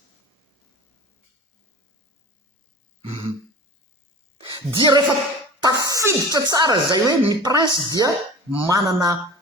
Dia rehefa tafiditra tsara zay hoe ny prince dia manana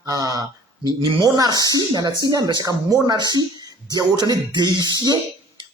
ny monarchie, mialatsiny any resaka monarchie dia ohatrany hoe déifié,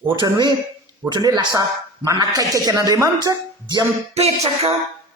ohatrany hoe lasa manakaikaiky an'Andriamanitra dia mipetraka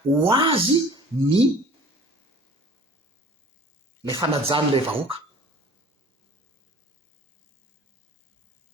ho azy le fanajany le vahoaka.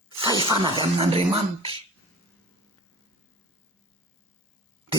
Fa efa avy amin'Andriamanitra.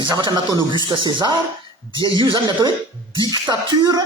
zavatra nataony Auguste César dia io zany natao hoe dictature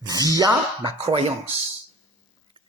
via la croyance.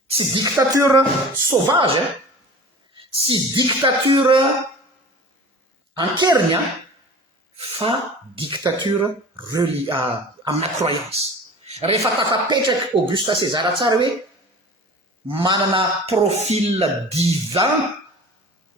Tsy dictature sauvage, tsy dictature ankeriny fa dictature amina croyance. Rehefa tafapetraky Auguste César tsara hoe manana profil divin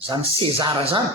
zany César zany,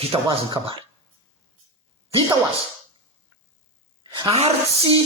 vita ho azy ny kabary, vita ho azy. Ary tsy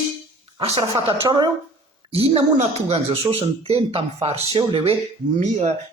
asa raha fantatrao eo, inona moa nahatonga an' Jesosy ny teny tamin'ny fariseo le hoe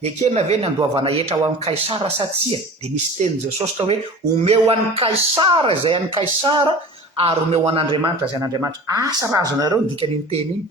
ekena ve ny andoavana hetra ho an'ny Kaisara satsia, de misy tenin' Jesosy tao hoe omeo an'ny Kaisara izay an'ny Kaisara ary omeo an'Andriamanitra izay an'Andriamanitra. Asa raha azonareo ny dikan'iny teny iny.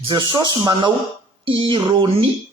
Jesosy manao ironie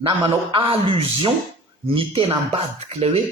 na manao allusion ny tena ambadiky le hoe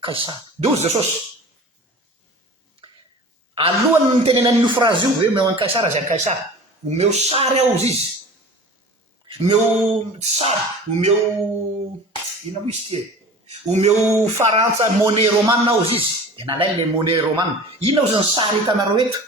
Kaisara. De ozy Jesosy alohany ny tenena n'io phrase io hoe omeo an'ny Kaisara izay an'ny Kaisara, omeo sary ao izy, omeo sary, omeo ina moa izy ty, omeo farantsa monnaie romane ao izy, de nalainy le monnaie romane. Ina ozy ny sary hitanareo eto?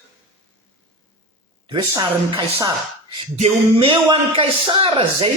De hoe sarin'ny Kaisara. De omeo an'ny Kaisara zay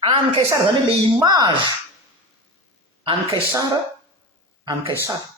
an'ny Kaisara zany hoe le image an'ny Kaisara, an'ny Kaisara.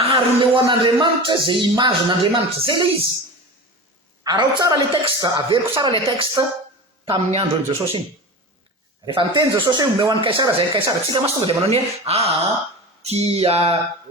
Ary omeo an'Andriamanitra zay image n'Andriamanitra zay le izy. Arao tsara le texte, averiko tsara le texte tamin'ny andro an'i Jesosy iny. Rehefa niteny Jesosy hoe omeo an'ny Kaisara zay an'ny Kaisara, tsika masy tonga de manao ny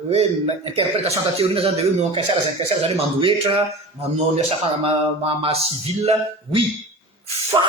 hoe interprétation tateorina zany de hoe omeo an'ny Kaisara zay an'ny Kaisara zany hoe mandoetra, manao ny asa ma-civil, oui. Fa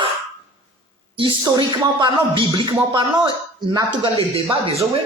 historiquement parlant, bibliquement parlant, nahatonga le débat de zao hoe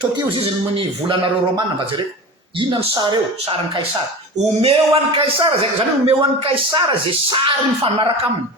toty io izy ny volanareo romana mba jereko, inona ny sary eo? Sarin'ny Kaisara. Omeo an'ny Kaisara zany hoe omeo an'ny Kaisara zay sary mifanaraka aminy,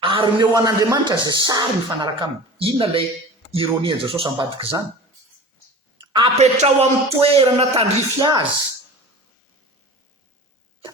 ary omeo an'Andriamanitra zay sary mifanaraka aminy. Inona lay ironie an' Jesosy ambadiky zany? Apetrao amin'ny toerana tandrify azy,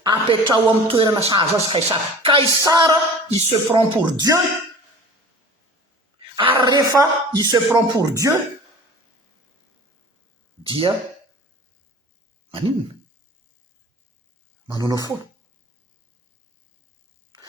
apetrao amin'ny toerana sahaza azy Kaisara. Kaisara il se prend pour Dieu, ary rehefa il se prend pour Dieu dia maninona? Manonao foana.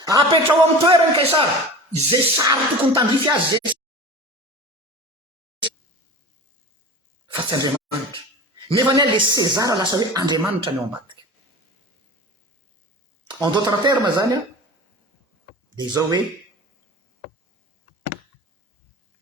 Apetrao amin'ny toerany Kaisara izay sary tokony tandrify azy zay, fa tsy Andriamanitra. Nefa ny le César lasa hoe Andriamanitra ny ao ambadika. En d'autres termes zany de zao hoe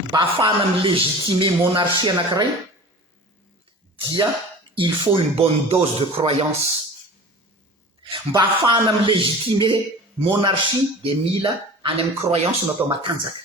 mba ahafahana milégitimer monarchie anankiray dia il faut une bonne dose de croyance. Mba ahafahana milégitimer monarchie de mila any amin'ny croyance no atao matanjaka.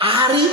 Ary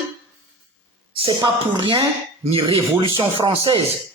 c'est pas pour rien ni révolution française.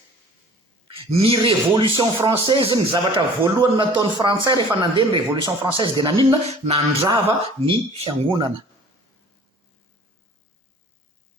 Ny révolution française, ny zavatra voalohany nataon'ny frantsay rehefa nandeha ny révolution française de naninona? Nandrava ny fiangonana.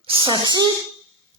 Satria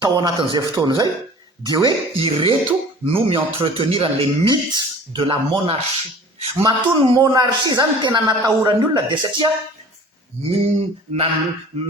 tao anatin'izay fotoana zay de hoe ireto no mi-entretenir les mythes de la monarchie. Matony monarchie zany tena natahoran'ny olona de satria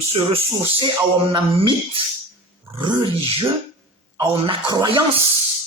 se ressourcer ao amina mythe religieux, ao amina croyance,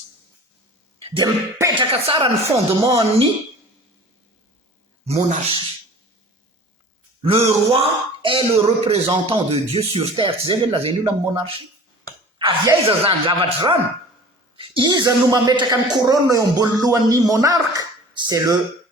de mipetraka tsara ny fondement ny monarchie. Le roi est le représentant de Dieu sur terre. Tsy zay ve lazainy olona amin'ny monarchie? Avy aiza zany zavatra zany? Iza no mametraka ny couronne eo ambony lohan'ny monarque? C'est le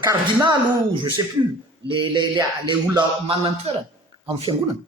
cardinal ou je sais plus, les olona manana ny toerana amin'ny fiangonana.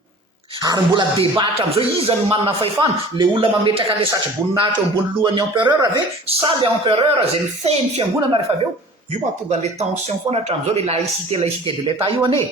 Ary mbola debatra am'izao iza no manana fahefana, le olona mametraka le satry-boninahitra eo ambony lohan'ny empereur ave sa le empereur zay mifehy ny fiangonana rehefa avy eo? Io mahatonga le tension foana hatram'izao le laïcité de l'État io ane.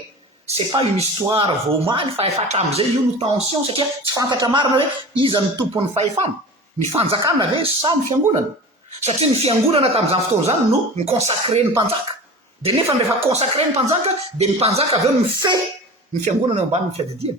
C'est pas une histoire voamaly fa efa hatram'izay io no tension satria tsy fantatra marina hoe iza ny tompon'ny fahefana, ny fanjakana ve sa ny fiangonana? Satria ny fiangonana tamin'izany fotoana zany no miconsacré ny mpanjaka. De nefa rehefa consacré ny mpanjaka de ny mpanjaka avy eo mifehy ny fiangonana eo ambanin'ny fiadidiana.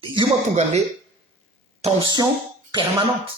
De io mahatonga le tension permanente.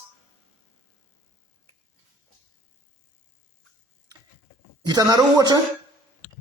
Hitanareo ohatra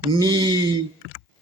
ny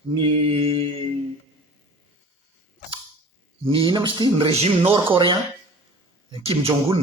ny ina moa ty ny régime nord coréen Kim Jong-un.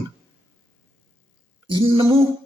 Inona moa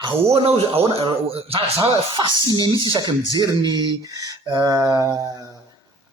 ahoana fasciné mihitsy isaky mijery ny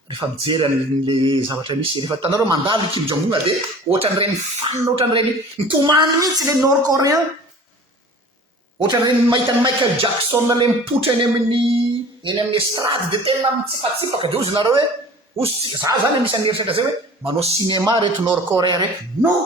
rehefa mijery an'le zavatra misy rehefa tanareo mandalo Kim Jong-un de ohatran'ireny fanina ohatran'ireny mitomany mihitsy le nord coréen ohatran'ireny mahita ny Michael Jackson le mipotra eny amin'ny estrade de tena mitsipatsipaka de ozy nareo hoe ozy tsika za zany anisan'ny erisatra zay hoe manao cinéma reto nord coréen reto non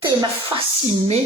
tena fasciné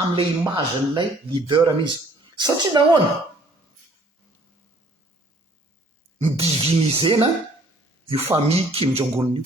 am'le image n'ilay leader an'izy satria nahoana midivinisena io famille Kim Jong-un io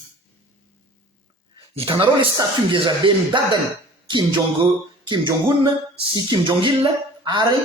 hitanareo le statue ngezabe ny dadany Kim Jong-un sy Kim Jong-il ary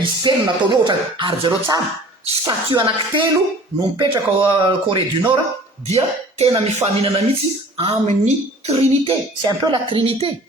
izy telo nataony ohatra ary zareo tsara statue anankitelo no mipetraka ao Corée du Nord dia tena mifaninana mihitsy amin'ny trinité c'est un peu la trinité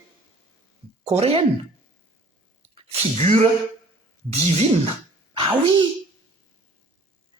coréenne figure divine ah oui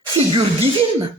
figure divine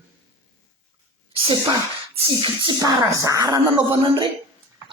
c'est pas tsy par hasard nanaovana an'ireny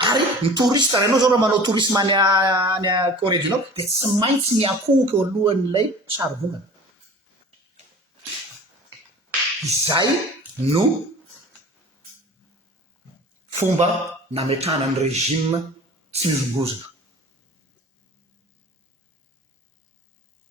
ary ny touriste renao zao raha manao tourisme any Corée du Nord de tsy maintsy miakohoka eo alohan'ilay sarivongana izay no fomba nametrahana ny régime tsy mihozongozona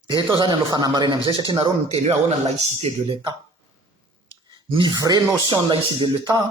eto zany anao fanamarena am'izay satria nareo niteny hoe ahoana laïcité de l'état ny vraie notion de laïcité de l'état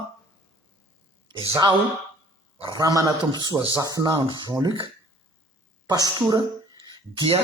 zaho raha manatombotsoa zafinandro Jean-Luc pastora dia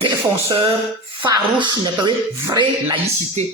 défenseur farouche ny atao hoe vraie laïcité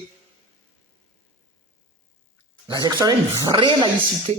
lazaiko tsara hoe ny vraie laïcité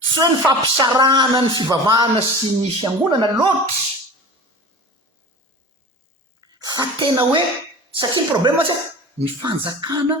tsy hoe ny fampisarahana ny fivavahana sy ny fiangonana loatra fa tena hoe satria ny problème tsy ny fanjakana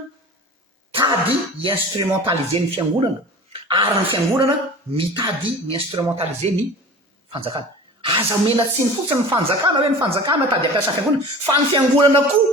tady instrumentaliser ny fiangonana ary ny fiangonana mitady instrumentaliser ny fanjakana aza mena tsiny fotsiny ny fanjakana hoe ny fanjakana tady ampiasa fiangonana fa ny fiangonana koa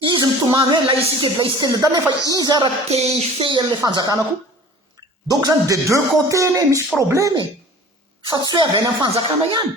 izy mitomany hoe laïcité de laïcité de nefa izy ara te fe an'le fanjakana koa donc zany de deux côtés le misy problème fa tsy hoe avy any amin'ny fanjakana ihany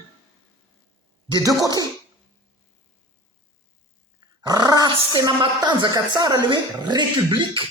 de deux côtés raha tsy tena matanjaka tsara le hoe république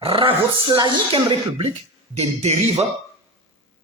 raha vo tsy laïque ny république de midériva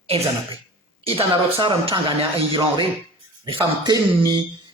enjanabe hitanareo tsara mitranga any Iran reny rehefa miteny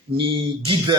ny guide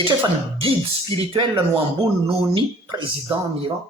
etrefa ny guide spirituel no ambony noho ny président ny Iran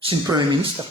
sy ny premier ministre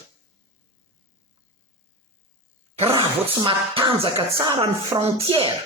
raha vo tsy matanjaka tsara ny frontière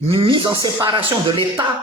ny mise en séparation de l'état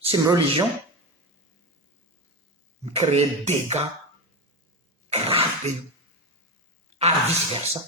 sy ny religion micréer dégâts grave io ary vice versa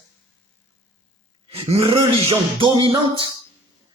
ny religion dominante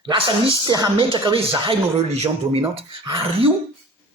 lasa misy te hametraka hoe zahay no religion dominante ary io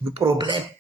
no problème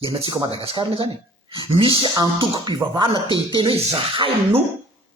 ianatsika Madagasikara zany misy antoko-pivavahana tehiteny hoe zahay no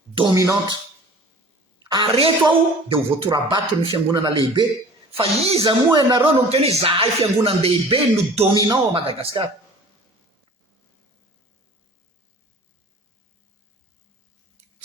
dominante ary eto ao de ho voatorabato ny fiangonana lehibe fa iza moa ianareo no miteny hoe zahay fiangonana lehibe no dominant a Madagasikara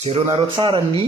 jereonareo tsara ny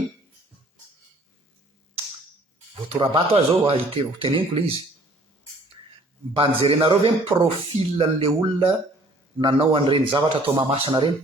voatorabato azy zao hoteneniko le izy mba nijerenareo ve profil le olona nanao an'ireny zavatra atao mamasina reny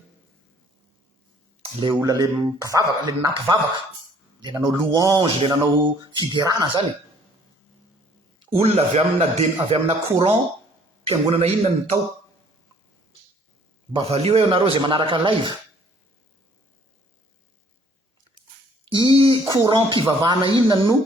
le olona le mpivavaka le nampivavaka le nanao louange le nanao fiderana zany olona avy amina courant mpiangonana inona ny tao mba valio eo nareo zay manaraka live i courant mpivavahana inona no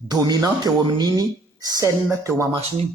dominant teo amin'iny scène teo mamasina iny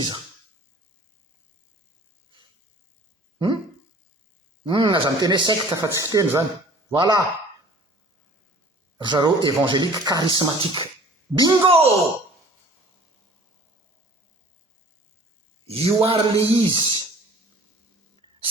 iza aza miteny hoe secte fa tsy fiteny zany voilà zareo évangélique charismatique bingo io ary le izy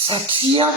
satria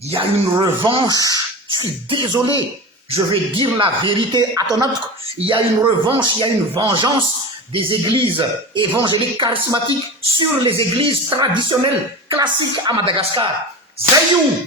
il y a une revanche. Je suis désolé, je vais dire la vérité à ton âme. Il y a une revanche, il y a une vengeance des églises évangéliques charismatiques sur les églises traditionnelles classiques à Madagascar. Zay io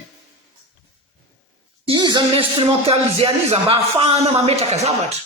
izy ny instrumentaliser an'izy mba ahafahana mametraka zavatra.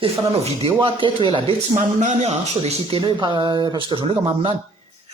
Efa nanao vidéo ateto elabe tsy maminany sao de sy teny hoe pasteur Jean-Luc maminany.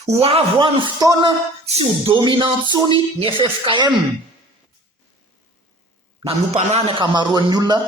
Ho avy ho an'ny fotoana tsy ho dominantsony ny FFKM. Nanompanany akamaroan'ny olona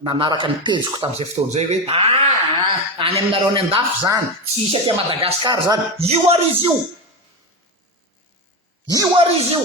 nanaraka ny teziko tamin'izay fotoana zay hoe any aminareo any an-dafy zany tsy isy aty Madagasikara zany. Io ary izy io. Io ary izy io.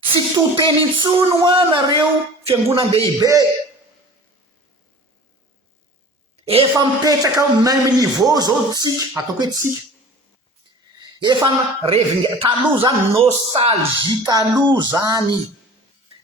Tsy toteny intsony ho anareo fiangonam-dehibe. Efa mipetraka même niveau zao tsika, ataoko hoe tsika. Efa revy taloha zany nostalgie taloha zany.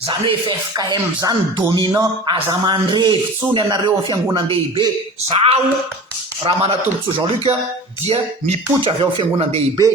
Zany hoe FFKM zany dominant aza mandrevy tsony anareo amin'ny fiangonan-dehibe. Zaho raha manatombotso Jean-Luc dia mipotra avy ao amin'ny fiangonan-dehibe.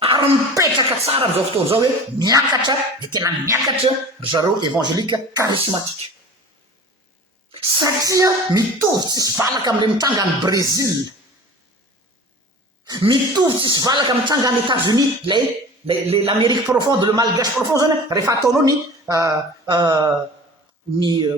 Ary mipetraka tsara amin'izao fotoana zao hoe miakatra, dia tena miakatra zareo évangélika charismatique. Satria mitovy tsisy valaka amin'ilay mitranga any Brésil, mitovy tsisy valaka mitranga any États-Unis, l'Amérique profonde, le Malgache profond zany rehefa ataonao ny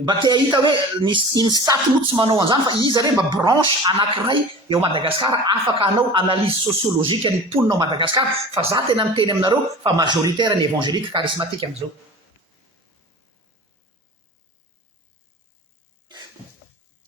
mba te ahita hoe ny staty moa tsy manao an'izany fa izy re mba branche anankiray eo Madagasikara afaka anao analyse sociologique ny mponina ao Madagasikara. Fa za tena miteny aminareo fa majoritaire ny évangélique charismatique amin'izao.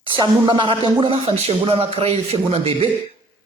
Tsy hanonona anara-piangonana fa nisy fiangonana anankiray fiangonan-dehibe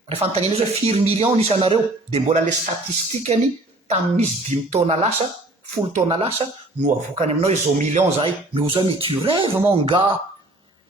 rehefa anontaniana izy hoe firy million nisy anareo dia mbola le statistikany tamin'izy 5 taona lasa 10 taona lasa no avokany aminao hoe zao million zahay. Mais aux amis, tu rêves mon gars,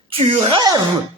tu rêves.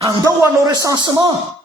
Andao ho anao recensement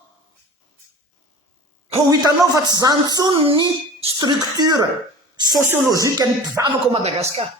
ho hitanao fa tsy zany intsony ny structure sociologique ny mpivavaka ao Madagasikara.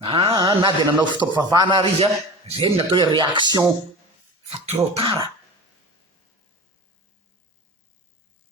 Na dia nanao fitaovavana ary izy zay natao hoe réaction fa trop tard.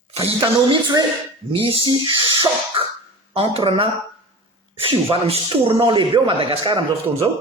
Fa hitanao mihitsy hoe misy choc entre na fiovana, misy tournant lehibe ao Madagasikara amin'izao fotoana zao.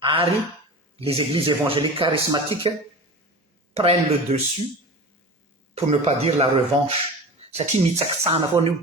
Ary les églises évangéliques charismatiques prennent le dessus, pour ne pas dire la revanche. Satria mitsakitsahana foana io.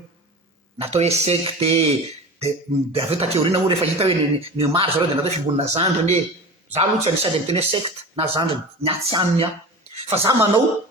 Natao hoe secte dia aveo takeorina moa rehefa hita hoe ny maro zareo dia natao fiangonana zandriny hoe za aloha tsy anisady miteny hoe secte na zandriny ny atsaniny aho. Fa za manao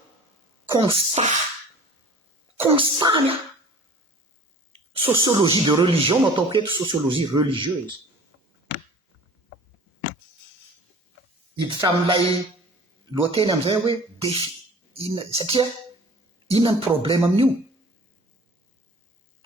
constat nya sociologie de religion no ataoko eto, sociologie religieuse. Hiditra amin'ilay lohateny amin'izay hoe satria inona ny problème amin'io?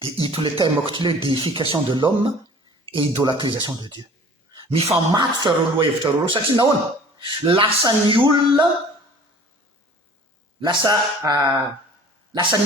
Ito le terme que tu le déification de l'homme et idolâtrisation de Dieu. Mifamatotra reo loha hevitra reo satria nahoana? Lasa ny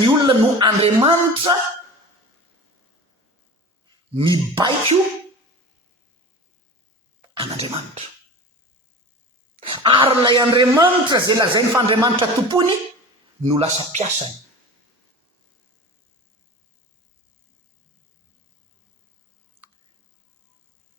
olona no Andriamanitra mibaiko an'Andriamanitra. Ary lay Andriamanitra zay lazainy fa Andriamanitra tompony no lasa piasany.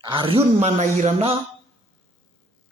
Ary io ny manahirana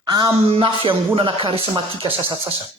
amina fiangonana charismatique sasatsasany.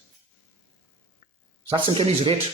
Za tsy mikeny izy rehetra.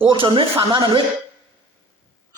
Ohatrany hoe fananany hoe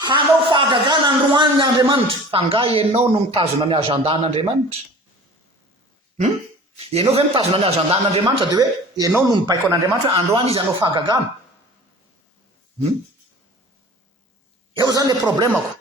hanao fahagagana androany ny Andriamanitra fa nga ianao no mitazona ny agendan'Andriamanitra. Ianao ve mitazona ny agendan'Andriamanitra dia hoe ianao no mibaiko an'Andriamanitra hoe androany izy hanao fahagagana. Eo zany le problémako.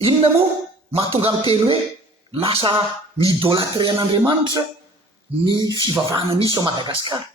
Inona moa mahatonga miteny hoe lasa midolâtrer an'Andriamanitra ny fivavahana misy ao Madagasikara?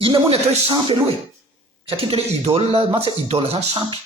Inona moa ny atao hoe sampy aloha e? Satria tena idole mantsy idole zany sampy.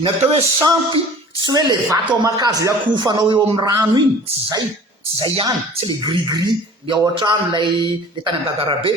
Ny atao hoe sampy tsy hoe le vato aman-kazo iakofanao eo amin'ny rano iny, tsy zay. tsy zay ihany, tsy le grigri le ao an-trano le tany an-dadarabe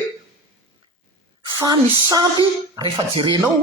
fa misampy rehefa jerenao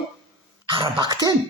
arabaky teny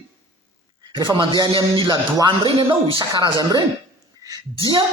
rehefa mandeha any amin'ny ladoany reny ianao isan-karazany reny dia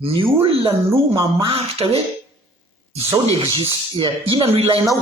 ny olona no mamaritra hoe izao ny existe ina no ilainao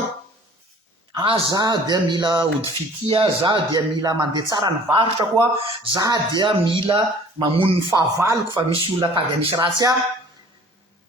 za dia mila odifitia za dia mila mandeha tsara ny varotra koa za dia mila mamono ny fahavaloko fa misy olona tady anisy ratsy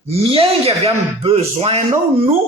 miaingy avy amin'ny besoinao no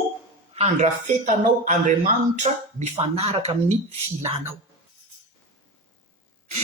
handrafetanao Andriamanitra mifanaraka amin'ny filanao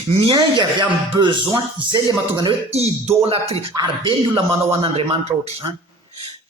miaingy avy amin'ny besoin izay le mahatonga ny hoe idôlatrie ary be ny olona manao an'Andriamanitra ohatr' zany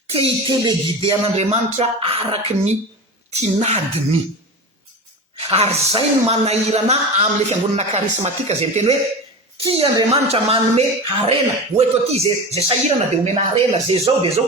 te-teleguide an'Andriamanitra araky ny tinadiny ary zay no manahirana amin'le fiangonana karismatika zay miteny hoe ty Andriamanitra manome harena oeto aty zay sahirana de omena harena zay zao de zao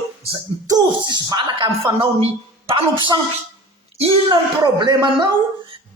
mitovy tsisy valaka amin'ny fanao ny mpamopy sampy inona ny problemanao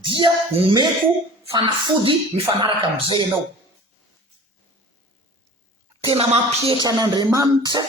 dia omeko fanafody mifanaraka am'izay ianao tena mampietra an'Andriamanitra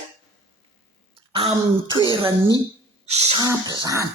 amin'ny toerany sampy zany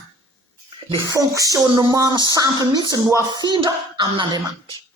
le fonctionnement sampy mihitsy no afindra amin'Andriamanitra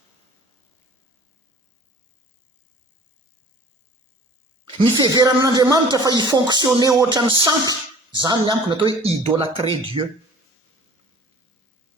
ny fiheveran'Andriamanitra fa hifonctionne ohatra ny sampy zany ny amiko natao hoe idôlatrer Dieu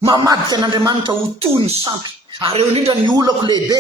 mamadika an'Andriamanitra ho toy ny sampy ary eo indrindra ny olako lehibe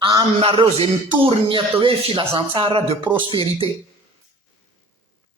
aminareo zay mitory ny atao hoe filazantsara de prospérité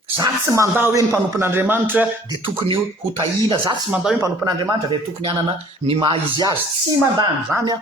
za tsy mandà hoe ny mpanompon'Andriamanitra de tokony ho tahina za tsy mandà hoe mpanompon'Andriamanitra de tokony hanana ny maha izy azy tsy mandany zany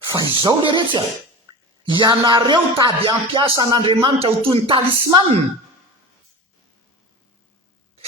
fa izao le retsy ianareo tady ampiasa an'Andriamanitra ho toy ny talisman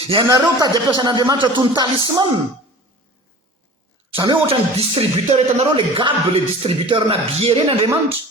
ianareo tady ampiasa an'Andriamanitra ho toy ny talisman zany hoe ohatra ny distributeur etanareo le garbe le distributeur na billet reny Andriamanitra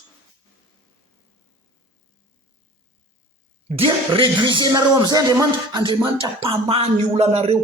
dia réduisenareo am'izay Andriamanitra mpamany olanareo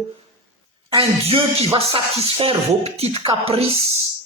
un Dieu qui va satisfaire vos petites caprices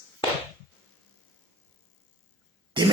de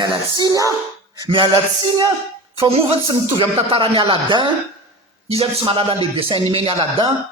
mialatsiny fa movany tsy mitovy amin'ny tantarany Aladin izy tsy mahalala le dessin animé ny Aladin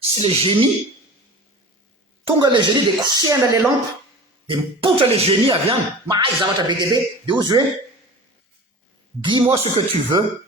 sy le génie tonga le génie de kosehana le lampe de mipotra le génie avy any mahay zavatra be debe de ozy hoe dis-moi ce que tu veux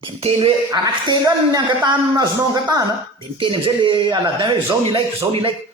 de miteny hoe anankitelo any ny angatahana nazonao angatahana de miteny am'izay le Aladin hoe zao ny ilaiko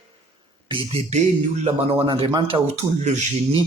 be debe ny olona manao an'Andriamanitra ho toy le génie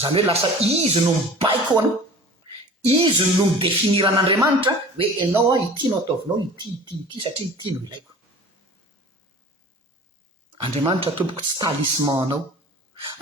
zany hoe lasa izy no mibaiko anao izy no midefinira an'Andriamanitra hoe ianao ity no ataovinao ity satria ity no ilaiko Andriamanitra tompoko tsy talismanao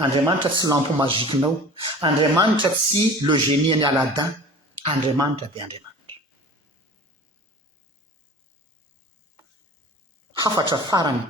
Andriamanitra tsy lampe magiquenao Andriamanitra tsy le génie ny Aladin Andriamanitra de Andriamanitra hafatra farany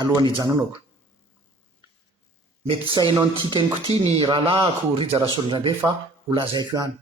alohan'ny hijanonako mety tsy hainao nyty teniko ty ny rahalahako Rija Rasolondrambe fa ho lazaiko ihany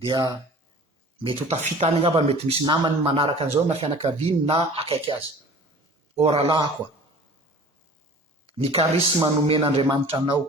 dia mety ho tafitany angamba mety misy namany manaraka an'izao na fianakaviany na akaiky azy o rahalahako ny karisma nomen'Andriamanitra anao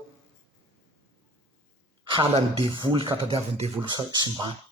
halany devoly ka tadiavin'ny devoly simbana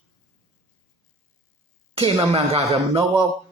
tena miangavy aminao aho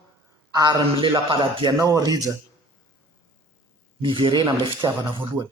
ary milela-paladianao Rija miverena amin'ilay fitiavana voalohany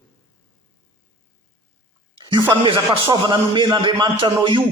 io fanomezam-pahasoavana nomen'Andriamanitra anao io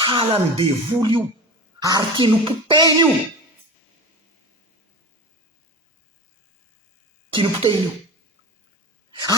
halany devoly io ary tianopoteny io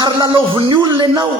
ary lalaovin'ny olona ianao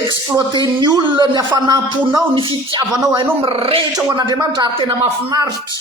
exploiten'ny olona ny hafanamponao ny fitiavanao hainao mirehitra ho an'Andriamanitra ary tena mahafinaritra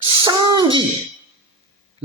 sangy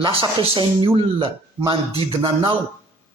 lasa ampiasain'ny olona manodidina anao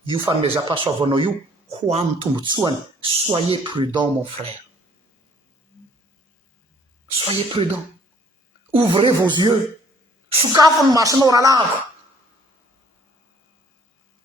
io fanomezam-pahasoavanao io ho amin'ny tombotsoany soyez prudent mon frère soyez prudent ouvrez vos yeux sokafo ny masonao rahalahako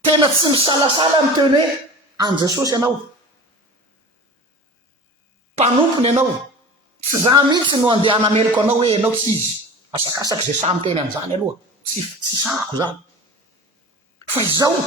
tena tsy misalasala miteny hoe an Jesosy ianao mpanompony ianao tsy za mihitsy no andeha hanameloko anao hoe ianao tsy izy asakasaky zay samy teny an'izany aloha tsy sako zany fa izao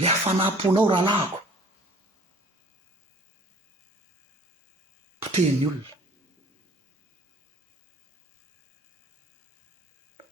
le hafanamponao rahalahako potehiny olona.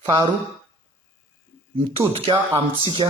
Faharoa, mitodika amintsika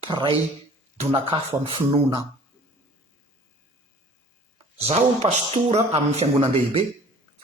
piray donakafo amin'ny finoana. Zaho pastora amin'ny fiangonan-dehibe,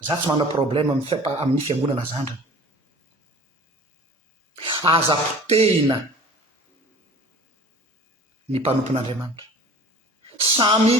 za tsy mana problème amin'ny fiangonana zandrana. Aza potehina ny mpanompon'Andriamanitra. Samy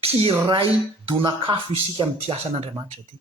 piray donakafo isika amin'ity asan'Andriamanitra ity.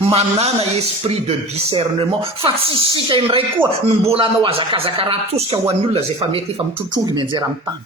Manana esprit de discernement, fa tsy isika indray koa no mbola anao azakazaka raha tosika ho an'ny olona zay efa mety efa mitrotroly mianjera amin'ny tany.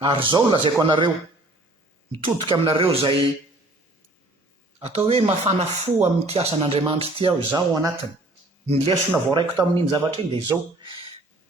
Ary zao lazaiko anareo, mitodika aminareo zay atao hoe mafana fo amin'ity asan'Andriamanitra ity aho, zaho ao anatiny. Ny lesona voaraiko tamin'iny zavatra iny dia izao: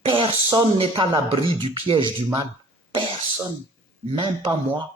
personne n'est à l'abri du piège du mal. Personne, même pas moi.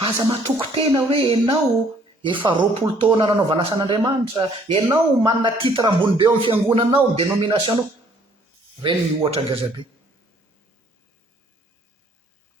Aza matoko tena hoe ianao efa 20 taona nanaovana asan'Andriamanitra, ianao manana titre ambony be eo amin'ny fiangonanao, ny dénominationao. Reny ny ohatra ngazabe.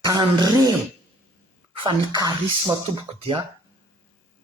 Tandremo fa ny karisma tompoko dia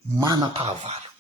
manam-pahavalo.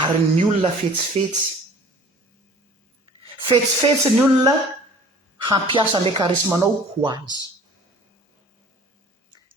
Ary ny olona fetsifetsy ny olona hampiasa le karismanao ho azy.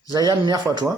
Zay ihany ny afatro a.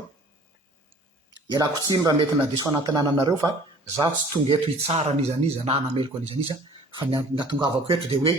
Ialako tsiny raha mety nadiso anatinananareo fa za tsy tonga eto hitsara an'izaniza na hanameloko an'izaniza, fa natongavako eto dia hoe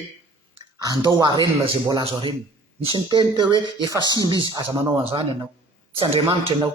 andao arenina zay mbola azo arenina. Misy ny teny teo hoe efa simba izy, aza manao an'izany ianao. Tsy Andriamanitra ianao.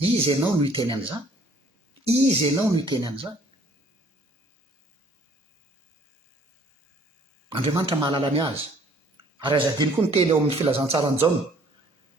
Izy ianao no hiteny an'izany. Izy ianao no hiteny an'izany. Andriamanitra mahalala ny azy. Ary aza adiny koa ny teny eo amin'ny filazantsarany Jaona,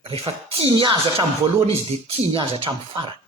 rehefa tia ny azy hatramin'ny voalohany izy dia tia ny azy hatramin'ny farany.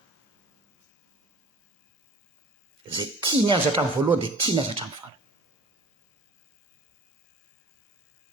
Zay tia ny azy hatramin'ny voalohany dia tia ny azy hatramin'ny farany.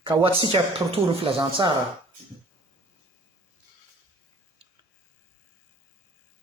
Ka ho antsika mpitoro ny filazantsara,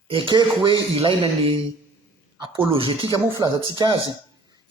ekeko hoe ilaina ny apologetika moa filazantsika azy,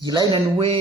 ilaina ny hoe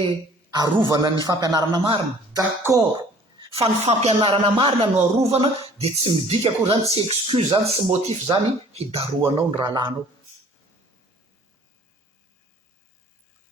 arovana ny fampianarana marina. D'accord, fa ny fampianarana marina no arovana dia tsy midika koa zany, tsy excuse zany, tsy motif zany hidaroanao ny rahalanao.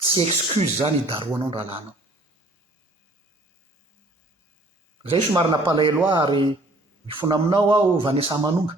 Tsy excuse zany hidaroanao ny rahalanao. Zay somary nampalahelo ary mifona aminao aho Vanessa Manonga.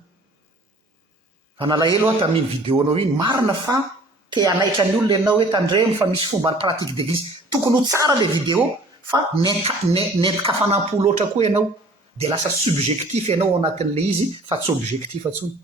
Fa nalahelo aho tamin'iny vidéonao iny. Marina fa te hanaitra ny olona ianao hoe tandremo fa misy fomba ny pratique d'église. Tokony ho tsara le vidéo, fa nentika fanampo loatra koa ianao dia lasa subjectif ianao ao anatin'le izy fa tsy objectif atsony.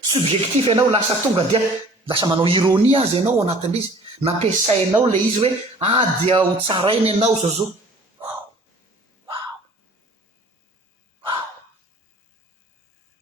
Subjectif ianao lasa tonga dia lasa manao ironia azy ianao ao anatin'le izy. Nampiasainao le izy hoe dia ho tsaraina ianao zozo.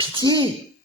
Pitié,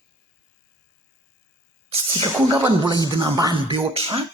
tsy tsika koa ngamba ny mbola hidina ambany be ohatr'izany.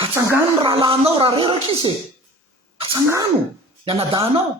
Hatsangano ny rahalanao raha reraka izy e. Hatsangano, ianadahanao.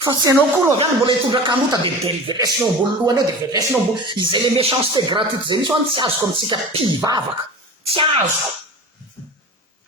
Fa tsy ianao koa aloha avy any mbola hitondra kanota dia veresinao ambony lohany eo, dia veresinao ambony. Izay le méchanceté gratuite zay misy ho any tsy azoko amintsika mpivavaka. Tsy azo.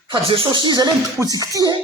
Fa Jesosy izy aloha mitopotsika ity e.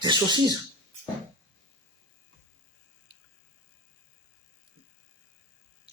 Jesosy izy.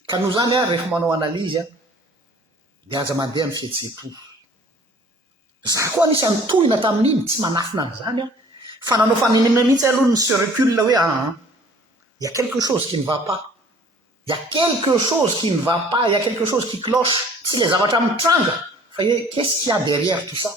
Ka noho zany a rehefa manao analizy a dia aza mandeha amin'ny fihetseham-po. Za koa anisan'ny tohina tamin'iny tsy manafina an'izany a, fa nanao faninana mihitsy aloha ny se recul hoe il y a quelque chose qui ne va pas. Il y a quelque chose qui ne va pas, il y a quelque chose qui cloche. Tsy le zavatra mitranga fa hoe qu'est-ce qu'il y a derrière tout ça.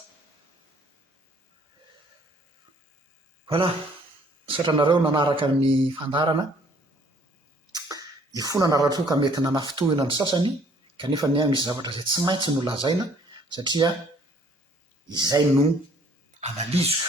Voilà, satranareo nanaraka ny fandarana. Ny fona naratroka mety nanafitohina ny sasany, kanefa ny misy zavatra zay tsy maintsy no lazaina satria izay no analiziko.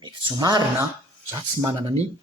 Mety tsy marina, za tsy manana ny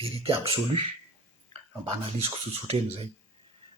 vérité absolue, mba analiziko tsotsotra eny zay.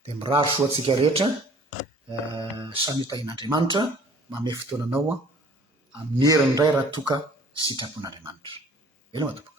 Dia mirary soa antsika rehetra, samy tahin'Andriamanitra mame fotoananao amin'ny herin'ny iray raha toka sitrapon'Andriamanitra. Ela madoko.